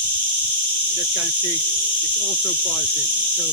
that kind of thing is also part of it. So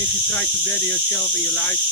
if you try to better yourself in your life,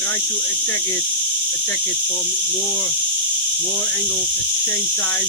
try to attack it from more angles at the same time.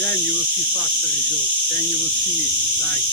then you will see faster results. Then you will see, like,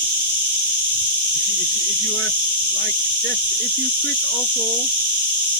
if you have, like, that, if you quit alcohol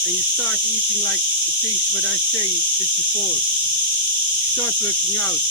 and you start eating like the things what I say just before, start working out,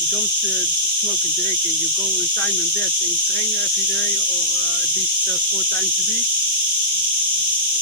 you don't smoke and drink, and you go in time in bed and you train every day, or at least 4 times a week,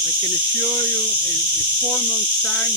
I can assure you in 4 months time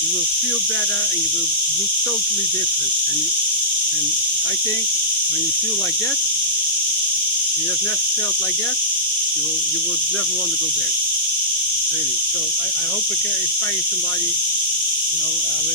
you will feel better and you will look totally different. And I think when you feel like that, you have never felt like that, you will never want to go back. Really. So I hope I can inspire somebody,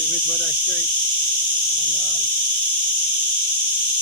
with what I say. And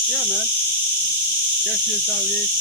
yeah, man, that's just how it is.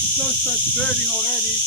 The sun starts burning already.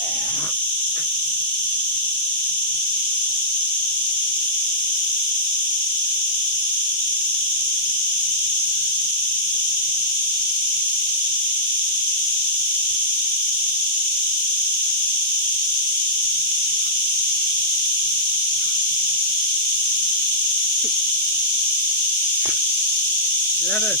Love it.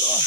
Oh.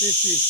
Fishy.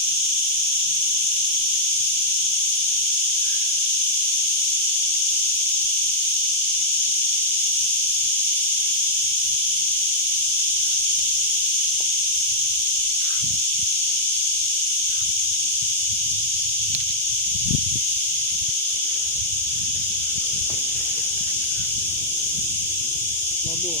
One more.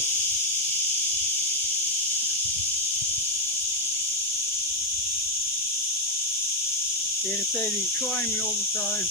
Irritating, crying me all the time.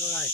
All right.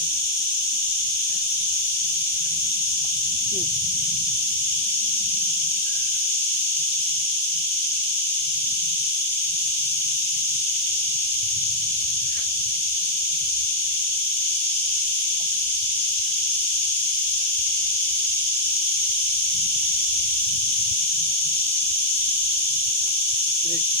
6.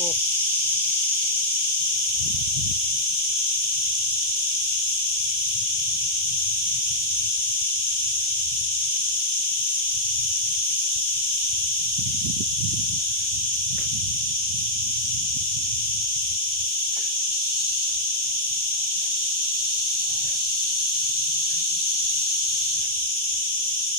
Oh.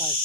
Five.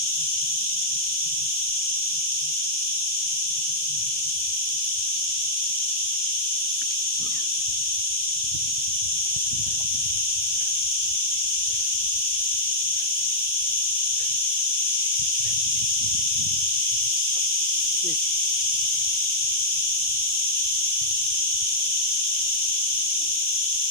6.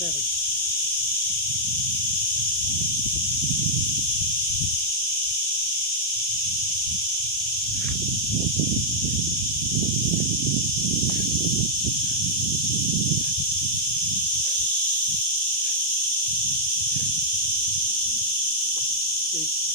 7. 8.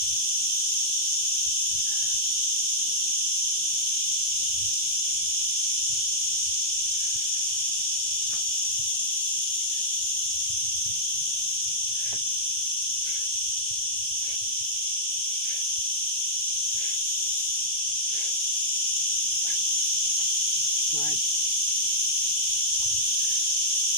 9.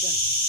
10.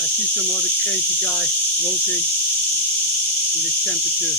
I see some other crazy guy walking in this temperature.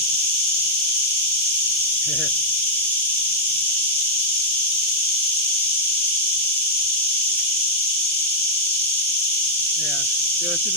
Yeah, so it's a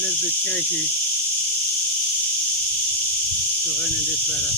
little bit crazy to run in this weather.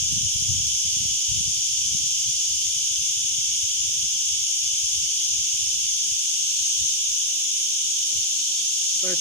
But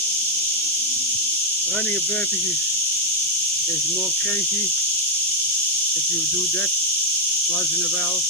running a burpee is more crazy if you do that once in a while,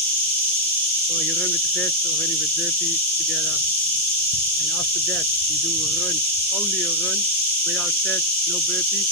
or you run with the vest or running with burpees together, and after that you do a run, only a run without vest, no burpees,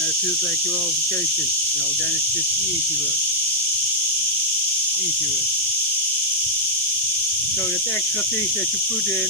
and it feels like you're on vacation, then it's just easy work. So that extra things that you put in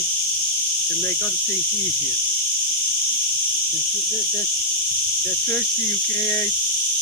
can make other things easier. That thirsty you create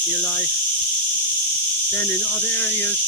in your life, then in other areas,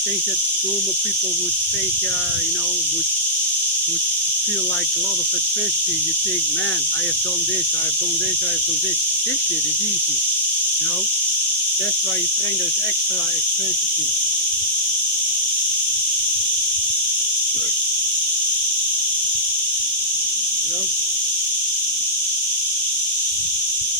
things that normal people would think, would feel like a lot of adversity. You think, man, I have done this, I have done this, I have done this. This shit is easy, That's why you train those extra adversity.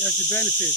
That's the benefit,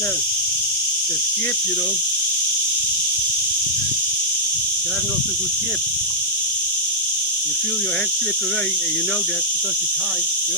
So, that grip, you have not a good grip. You feel your hand slip away, and you know that because it's high. You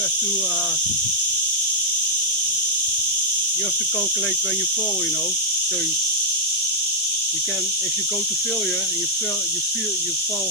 have to calculate when you fall, you know. So you can, if you go to failure and you fall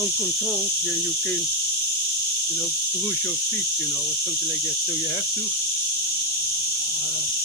uncontrolled, then you can, you know, bruise your feet, you know, or something like that. So you have to,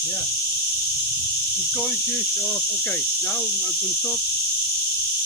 yeah, be conscious of, okay, now I'm going to stop.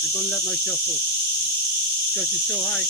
I'm going to let myself fall because it's so high.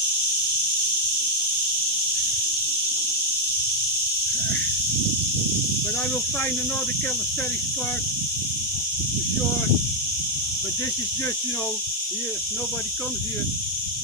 But I will find another calisthenics park for sure. But this is just, you know, here nobody comes here.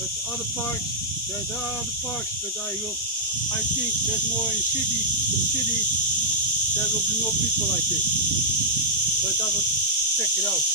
But other parks, there are other parks, but I think there's more in the city, there will be more people, I think. But I will check it out.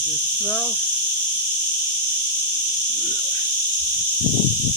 There's 12,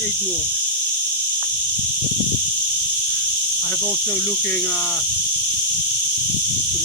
8 more. I'm also looking to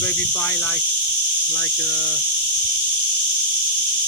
maybe buy like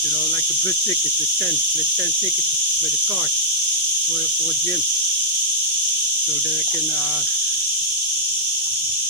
you know, like a bus ticket with 10 tickets with a card for a gym, so that I can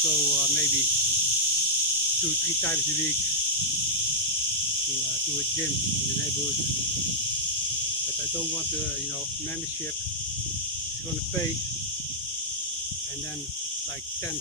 go maybe 2-3 times a week to a gym in the neighborhood. But I don't want a, you know, membership. It's gonna pay, and then like 10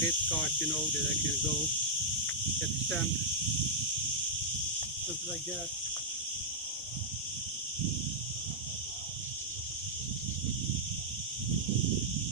red cards, you know, that I can go get a stamp, something like that.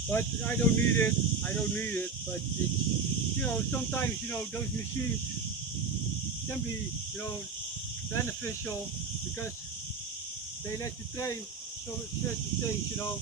But I don't need it. But it's, you know, sometimes, you know, those machines can be, you know, beneficial because they let you train certain things, you know,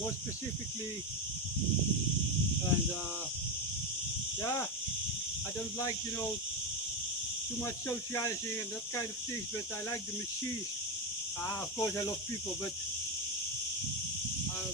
more specifically. And yeah, I don't like, you know, too much socializing and that kind of things, but I like the machines. Of course I love people, but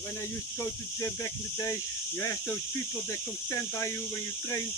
when I used to go to the gym back in the days, you have those people that come stand by you when you train,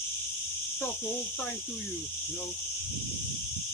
talk the whole time to you, you know.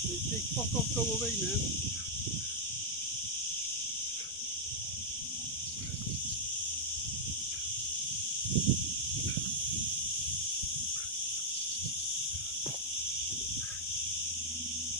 They say, fuck off, go away, man.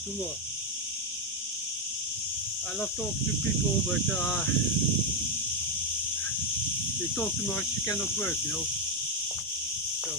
Two more. I love talking to people, but they talk too much, you cannot work, you know. So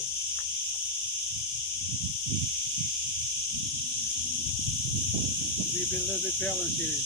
be a little bit balanced in it.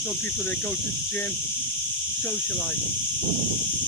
Some people, they go to the gym, socialize.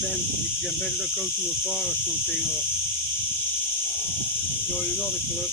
Then you can better go to a bar or something, or join another club.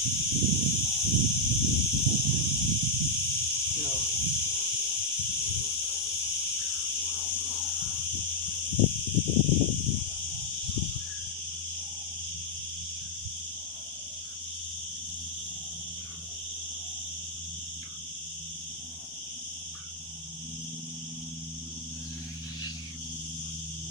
You know.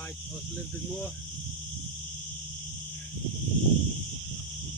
Right, was a little bit more.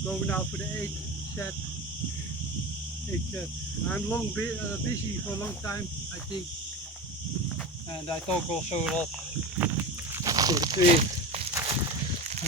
Going now for the 8th set. I'm busy for a long time, I think, and I talk also a lot in between.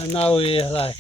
And now we're like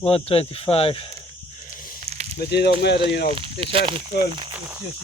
125, but it don't matter, you know. It's having fun. It's just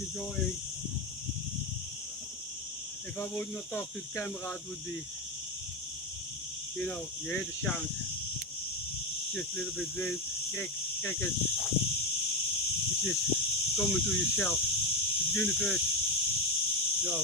enjoying. If I would not talk to the camera, it would be, you know, you hear the sound. Just a little bit wind, crickets. It's just coming to yourself, to the universe. So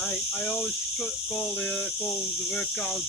I always call the workout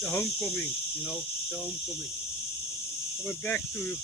the homecoming, you know, the homecoming. Coming back to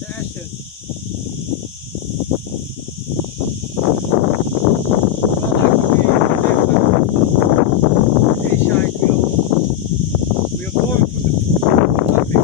the essence. Inside, we are born from nothing.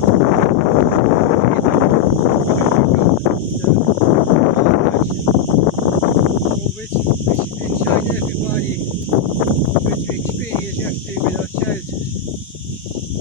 which we experience everything with our senses.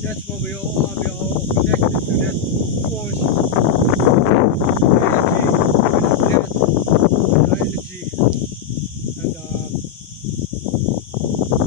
That's what we all are. We are all connected to that force, energy, with our breath, with our energy. And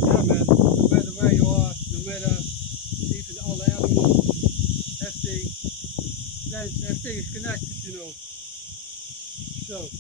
yeah, man, no matter where you are, no matter even all the animals, everything, plants, everything is connected, you know. So,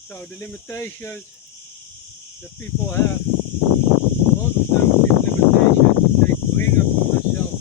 so the limitations that people have, a lot of them, these limitations, they bring upon themselves.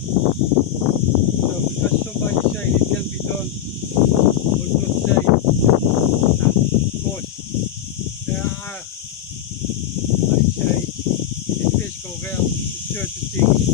So because somebody say it can be done, or not say, now, of course, there are, I say, in the physical realm, certain things,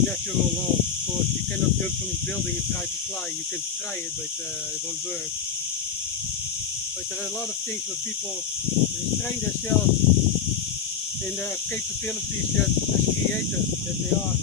natural law, of course. You cannot jump from a building and try to fly. You can try it, but it won't work. But there are a lot of things where people restrain themselves in their capabilities that as creator that they are.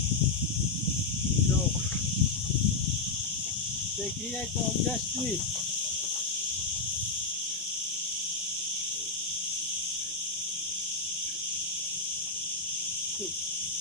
So they create their own destiny.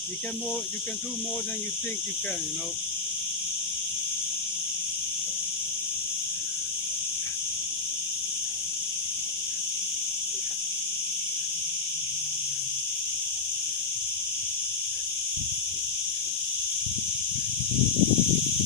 You can do more than you think you can, you know.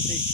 Hey,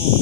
oh,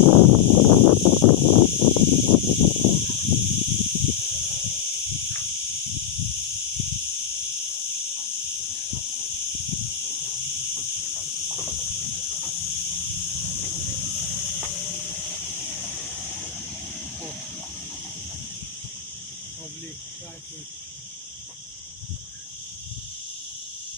probably try to.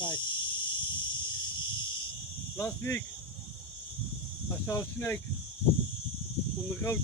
Right. Last week I saw a snake on the road.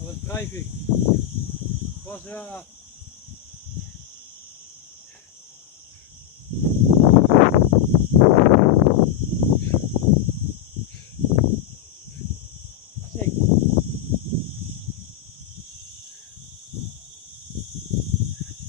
I was driving. It was sick.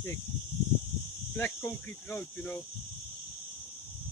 Sick. Black concrete road, you know.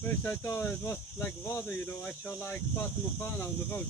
First I thought it was like water, you know. I saw like Fata Morgana on the road.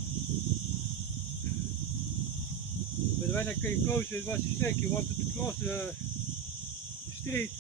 But when I came closer, it was a snake. He wanted to cross the street,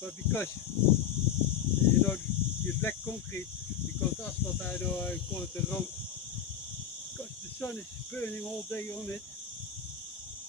but because you know the black concrete, because asphalt, I know I call it the road, because the sun is burning all day on it.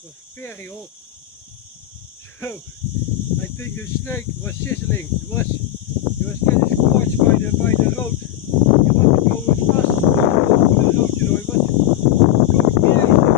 It was very hot. So I think the snake was sizzling. It was getting scorched by the road. He wanted to go as fast as possible over the road. You know, it was going crazy.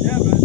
Yeah, man.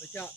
But yeah,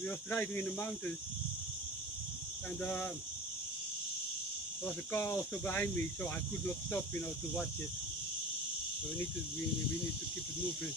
we were driving in the mountains, and there was a car also behind me, so I could not stop, you know, to watch it. So we need to keep it moving.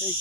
Hey,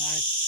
Nice.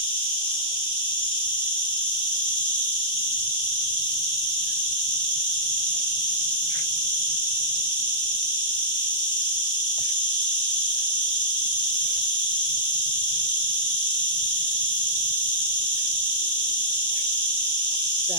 10.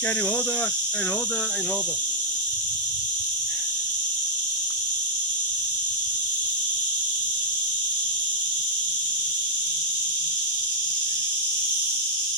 Can you hold her and hold her and hold her?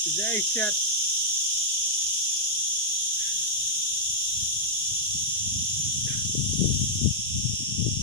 This is 8 sets.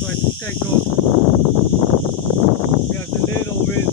But thank God we have the little wind.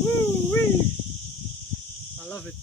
Woo wee! I love it.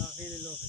I really love it.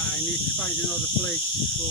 I need to find another place for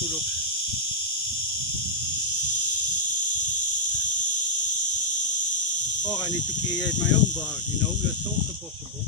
pull-ups. Or I need to create my own bar, you know, that's also possible.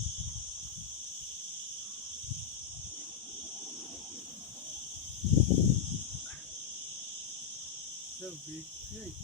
That would be great.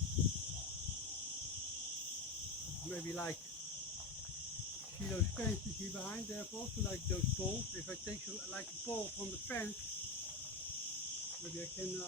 Maybe like, see those fences here behind there, also like those poles. If I take like a pole from the fence, maybe I can, you know,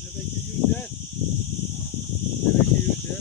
maybe I can use that. Maybe I can use that.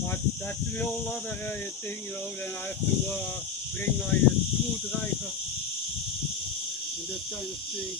But that's a whole other thing, you know, then I have to bring my screwdriver and that kind of thing.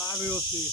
I will see.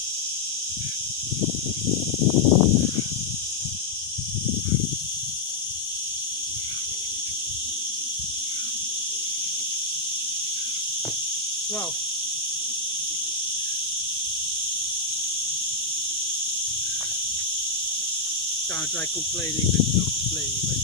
Well, sounds like complaining, but it's not complaining. But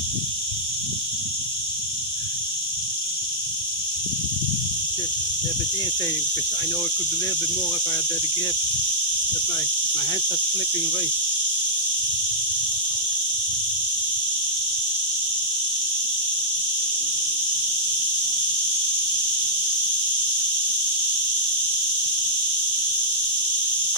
just a bit irritating because I know I could do a little bit more if I had better grip. But my hand starts slipping away.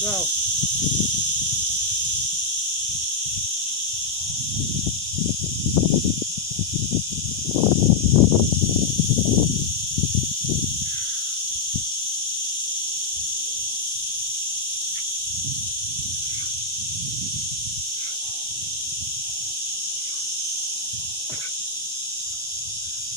Well,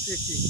50.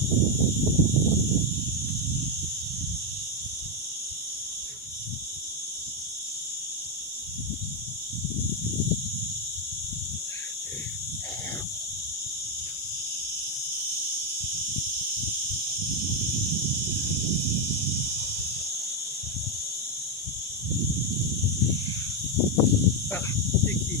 Ah, 60.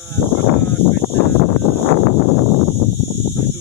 I'm gonna quit. I do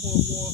four more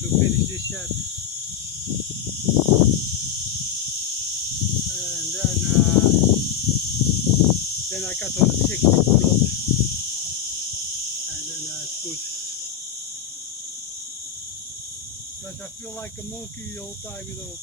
to finish this set, and then Then I got 160 pull-ups, and then it's good. Because I feel like a monkey the whole time, you know.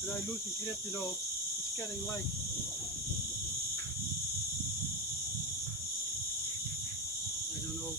And I lose the grip, you know. It's getting like, I don't know.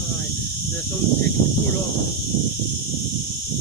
Alright, there's only 60 pull-ups.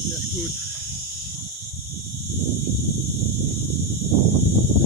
That's good.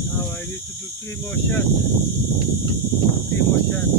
Now I need to do 3 more sets. 3 more sets.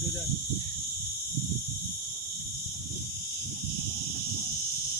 Do that.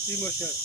3 more sets.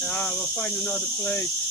Yeah, we'll find another place.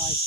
Nice.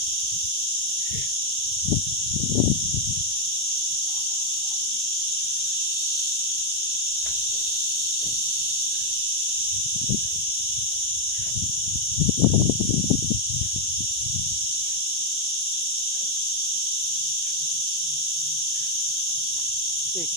Six.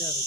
Seven.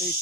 8.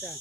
Ten.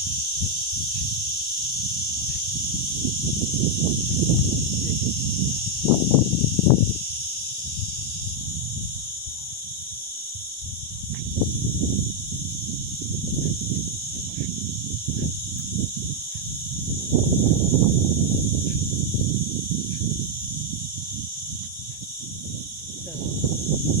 That's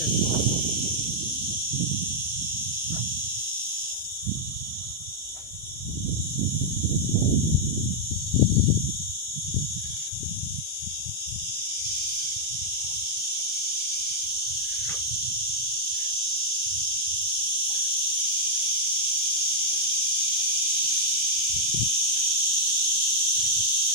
it.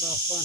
Well, fun.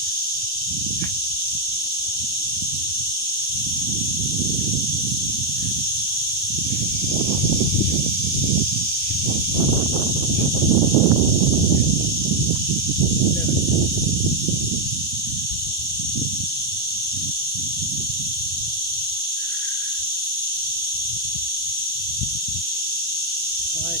Alright,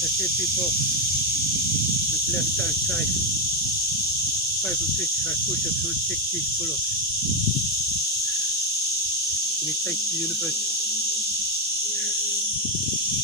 that's it people. With left hand side, 565 push-ups, 160 pull-ups. En ik thank the universe.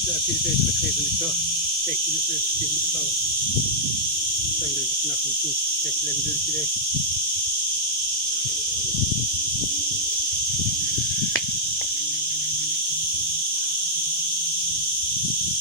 Daar heb je de feest gegeven in de klas. Kijk, je moet dus verkeerd met de pauw. Zo je dus vannacht niet toe. Kijk, alleen maar deurtje dicht.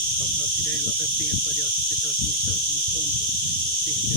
Ik hoop dat hij de hele tijd vingers bij die als dit als niet zo niet komt. Tegen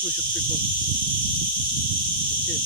push-up people. That's it.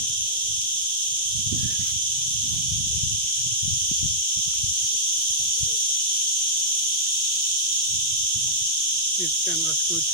See if the camera's good.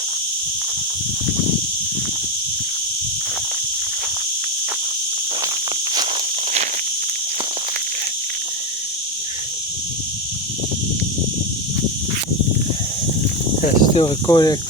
Yeah, still recording.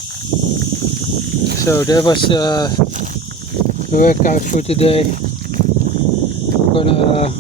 So that was the workout for today. I'm gonna,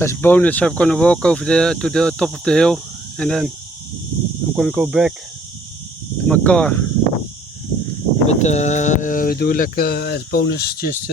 as a bonus, I'm gonna walk over there to the top of the hill, and then I'm gonna go back to my car. But we do like as bonus, just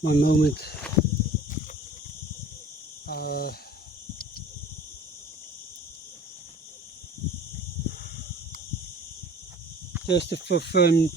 one moment. Just for fun,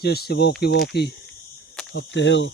just a walkie up the hill,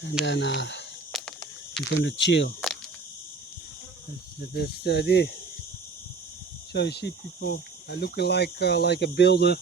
and then I'm gonna chill. That's the idea. So you see people looking like a builder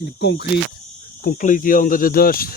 in the concrete, completely under the dust.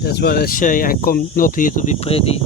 That's what I say. I come not here to be pretty.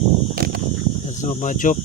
That's not my job.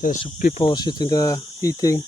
There's some people sitting there eating.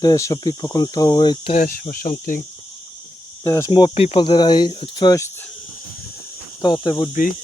There's some people going to throw away trash or something. There's more people than I at first thought there would be.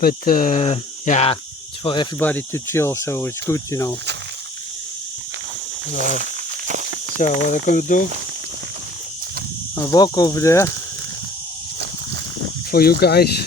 But yeah, it's for everybody to chill, so it's good, you know. So what I'm going to do, I'll walk over there for you guys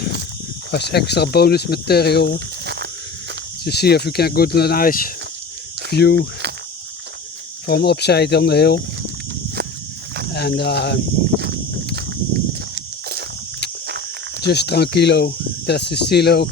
as extra bonus material to see if we can get a nice view from upside on the hill. And just tranquilo, that's the stilo.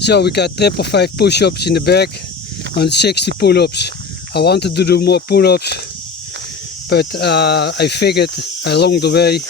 So we got 555 push-ups in the back on 60 pull-ups. I wanted to do more pull-ups, but I figured along the way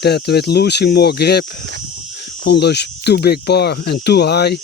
that with losing more grip on those too big bar and too high,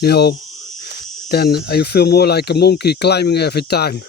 you know, then you feel more like a monkey climbing every time.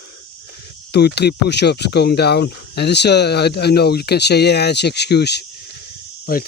2-3 push-ups going down, and this I know you can say, yeah, it's an excuse, but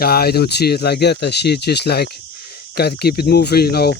yeah, I don't see it like that. I see it just like gotta keep it moving, you know.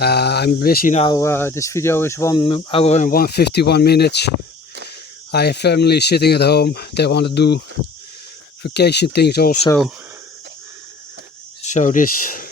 I'm busy now. This video is 1 hour and 51 minutes. I have family sitting at home. They want to do vacation things also, so this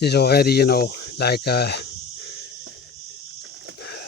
is already, you know, like a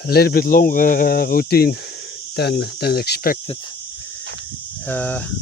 little bit longer routine than expected,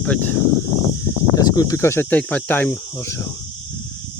but that's good because I take my time also.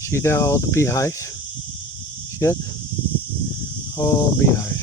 See there all the beehives? See that? All beehives.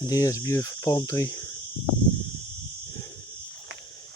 And there's a beautiful palm tree.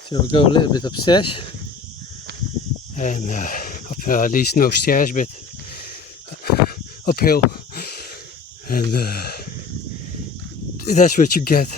So we go a little bit upstairs, and at least no stairs, but uphill, and that's what you get.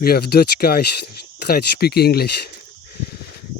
We have Dutch guys try to speak English,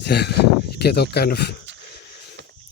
then you get all kind of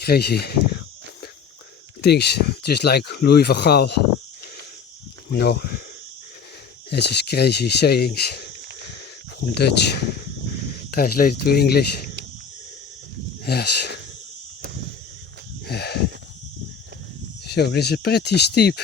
crazy things, just like Louis van Gaal, you know, has his crazy sayings from Dutch translated to English. Yes. Yeah. So this is a pretty steep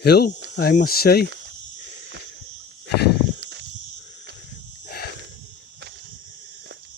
hill, I must say.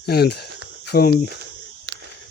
And from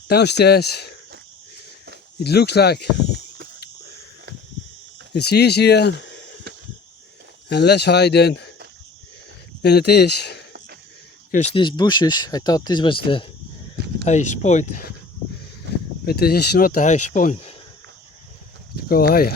downstairs it looks like it's easier and less high than it is, because these bushes, I thought this was the highest point, but this is not the highest point. go higher.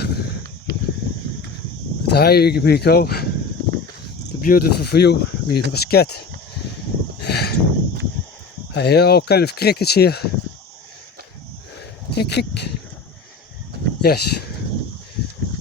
But the higher we go, the beautiful view we must get. I hear all kind of crickets here. Crick, crick. Yes.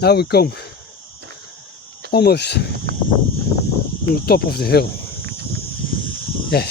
Now we come almost on the top of the hill. Yes.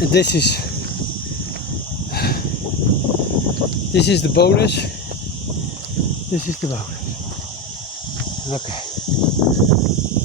And this is the bonus. This is the bonus. Okay.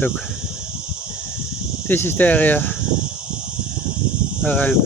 Look. This is the area where I'm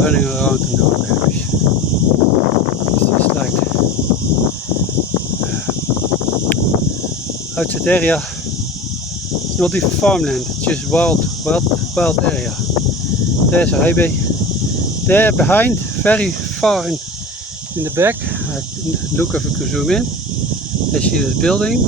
running around and doing burpees. This is like outside area. It's not even farmland. It's just wild area. There's a highway. There behind, very far in the back. Look if I can zoom in. I see this building.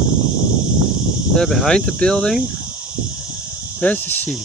There behind the building, there's the sea.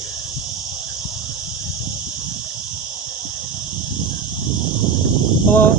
Hello.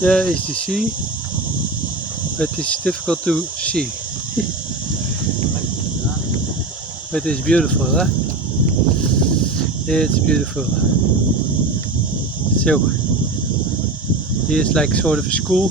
There is the sea. But it's difficult to see. But it's beautiful, huh? It's beautiful. So, here's like sort of a school.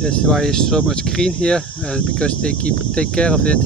That's why there's so much green here, because they take care of it.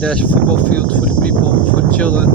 There's a football field for the people, for the children.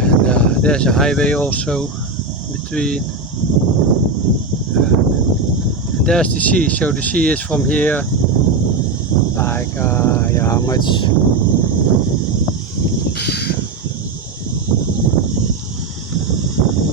And there's a highway also between. And there's the sea. So the sea is from here, like yeah, how much?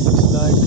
It's like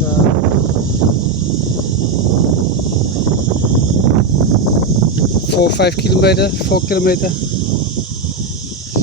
4 or 5 kilometers, 4 kilometers.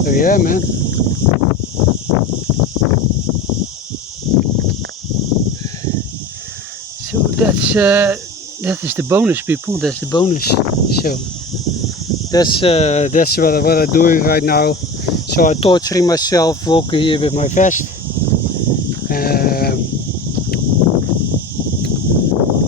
So yeah, man. So that is the bonus, people. That's the bonus. So that's what I'm doing right now. So I'm torturing myself walking here with my vest.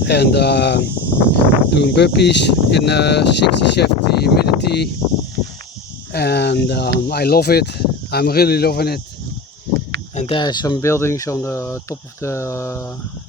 And doing burpees in 60-70 humidity, and I love it. I'm really loving it. And there are some buildings on the top of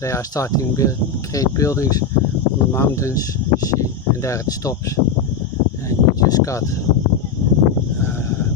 they are starting great buildings on the mountains, you see, and there it stops. And you just got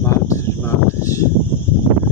mountains.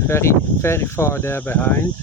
Very, very far there behind.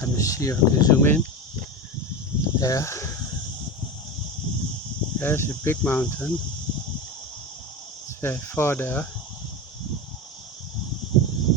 Let me see if I can zoom in. There. There's a big mountain. It's very far there.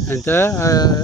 And there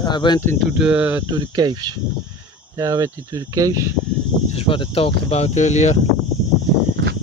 I went into the caves. There I went into the caves. This is what I talked about earlier.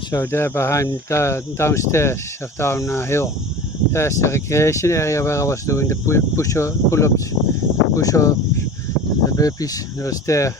So there behind, downstairs of downhill, there's the recreation area where I was doing the pull-ups, the burpees. It was there,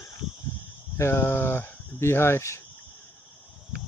the beehives.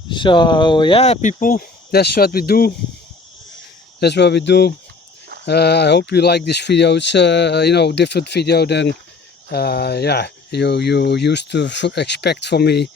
So yeah, people, that's what we do. That's what we do. I hope you like this video. It's different video than yeah, you used to expect from me.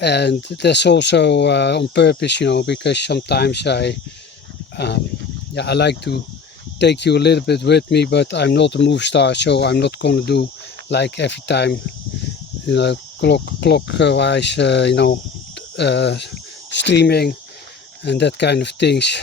And that's also on purpose, because sometimes I like to take you a little bit with me, but I'm not a movie star, so I'm not gonna do like every time, clockwise, streaming and that kind of things.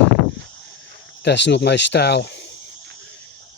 That's not my style.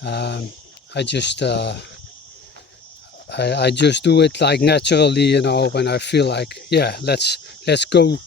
I just do it like naturally, when I feel like, yeah, let's go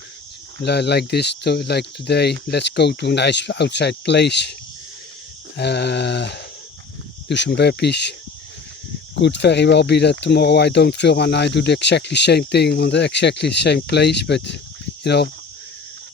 like this, like today. Let's go to a nice outside place, do some burpees. Could very well be that tomorrow I don't film and I do the exactly same thing on the exactly same place, but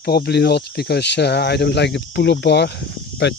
probably not, because I don't like the pull-up bar. But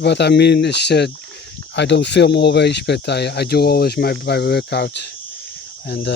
what I mean is I don't film always, but I do always my workouts. And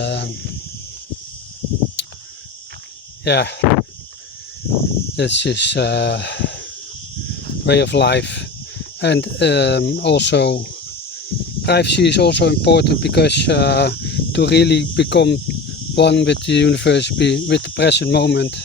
yeah, that's just way of life. And also privacy is also important because to really become one with the universe, with the present moment,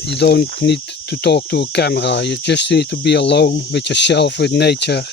you don't need to talk to a camera. You just need to be alone with yourself, with nature,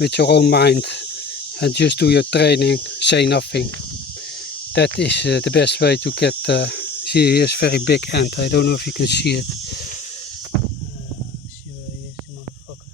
with your own mind, and just do your training, say nothing. That is the best way to get, see, here's a very big ant. I don't know if you can see it. See where he is, the motherfucker.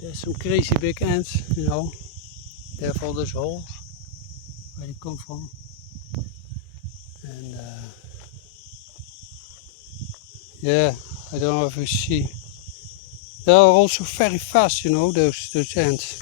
There's some crazy big ants, you know. They have all those holes where they come from. And yeah, I don't know if you see. They are also very fast, you know, those ants.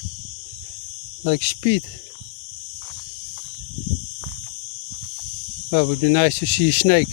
Like speed. Well, it would be nice to see a snake.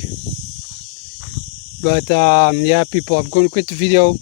But yeah, people, I'm going to quit the video.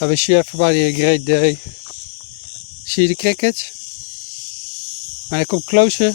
I wish you everybody a great day. See the crickets? When I come closer.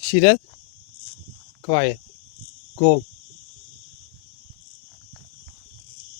See that? Quiet. Go.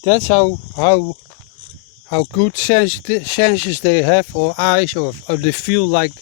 That's how good senses they have, or eyes, or they feel like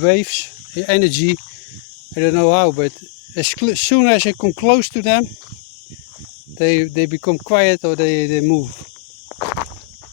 waves, energy. I don't know how, but as soon as I come close to them, they become quiet or they move.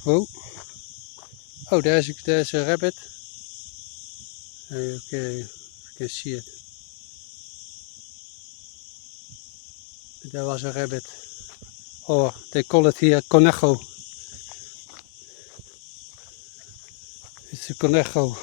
Oh, oh, there's a rabbit. Okay, you can see it. There was a rabbit. Or they call it here conejo. It's a conejo.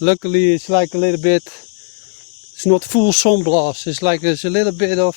Luckily it's like a little bit, it's not full sunblast, it's like there's a little bit of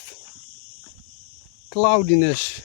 cloudiness.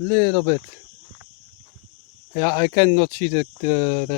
Little bit. Yeah, I cannot see the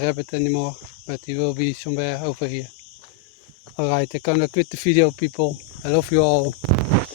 rabbit anymore, but he will be somewhere over here. Alright, I'm gonna quit the video, people. I love you all.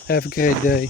Have a great day.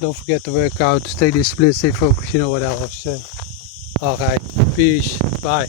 Don't forget to work out, stay disciplined, stay focused, you know what I always say. Alright, peace, bye.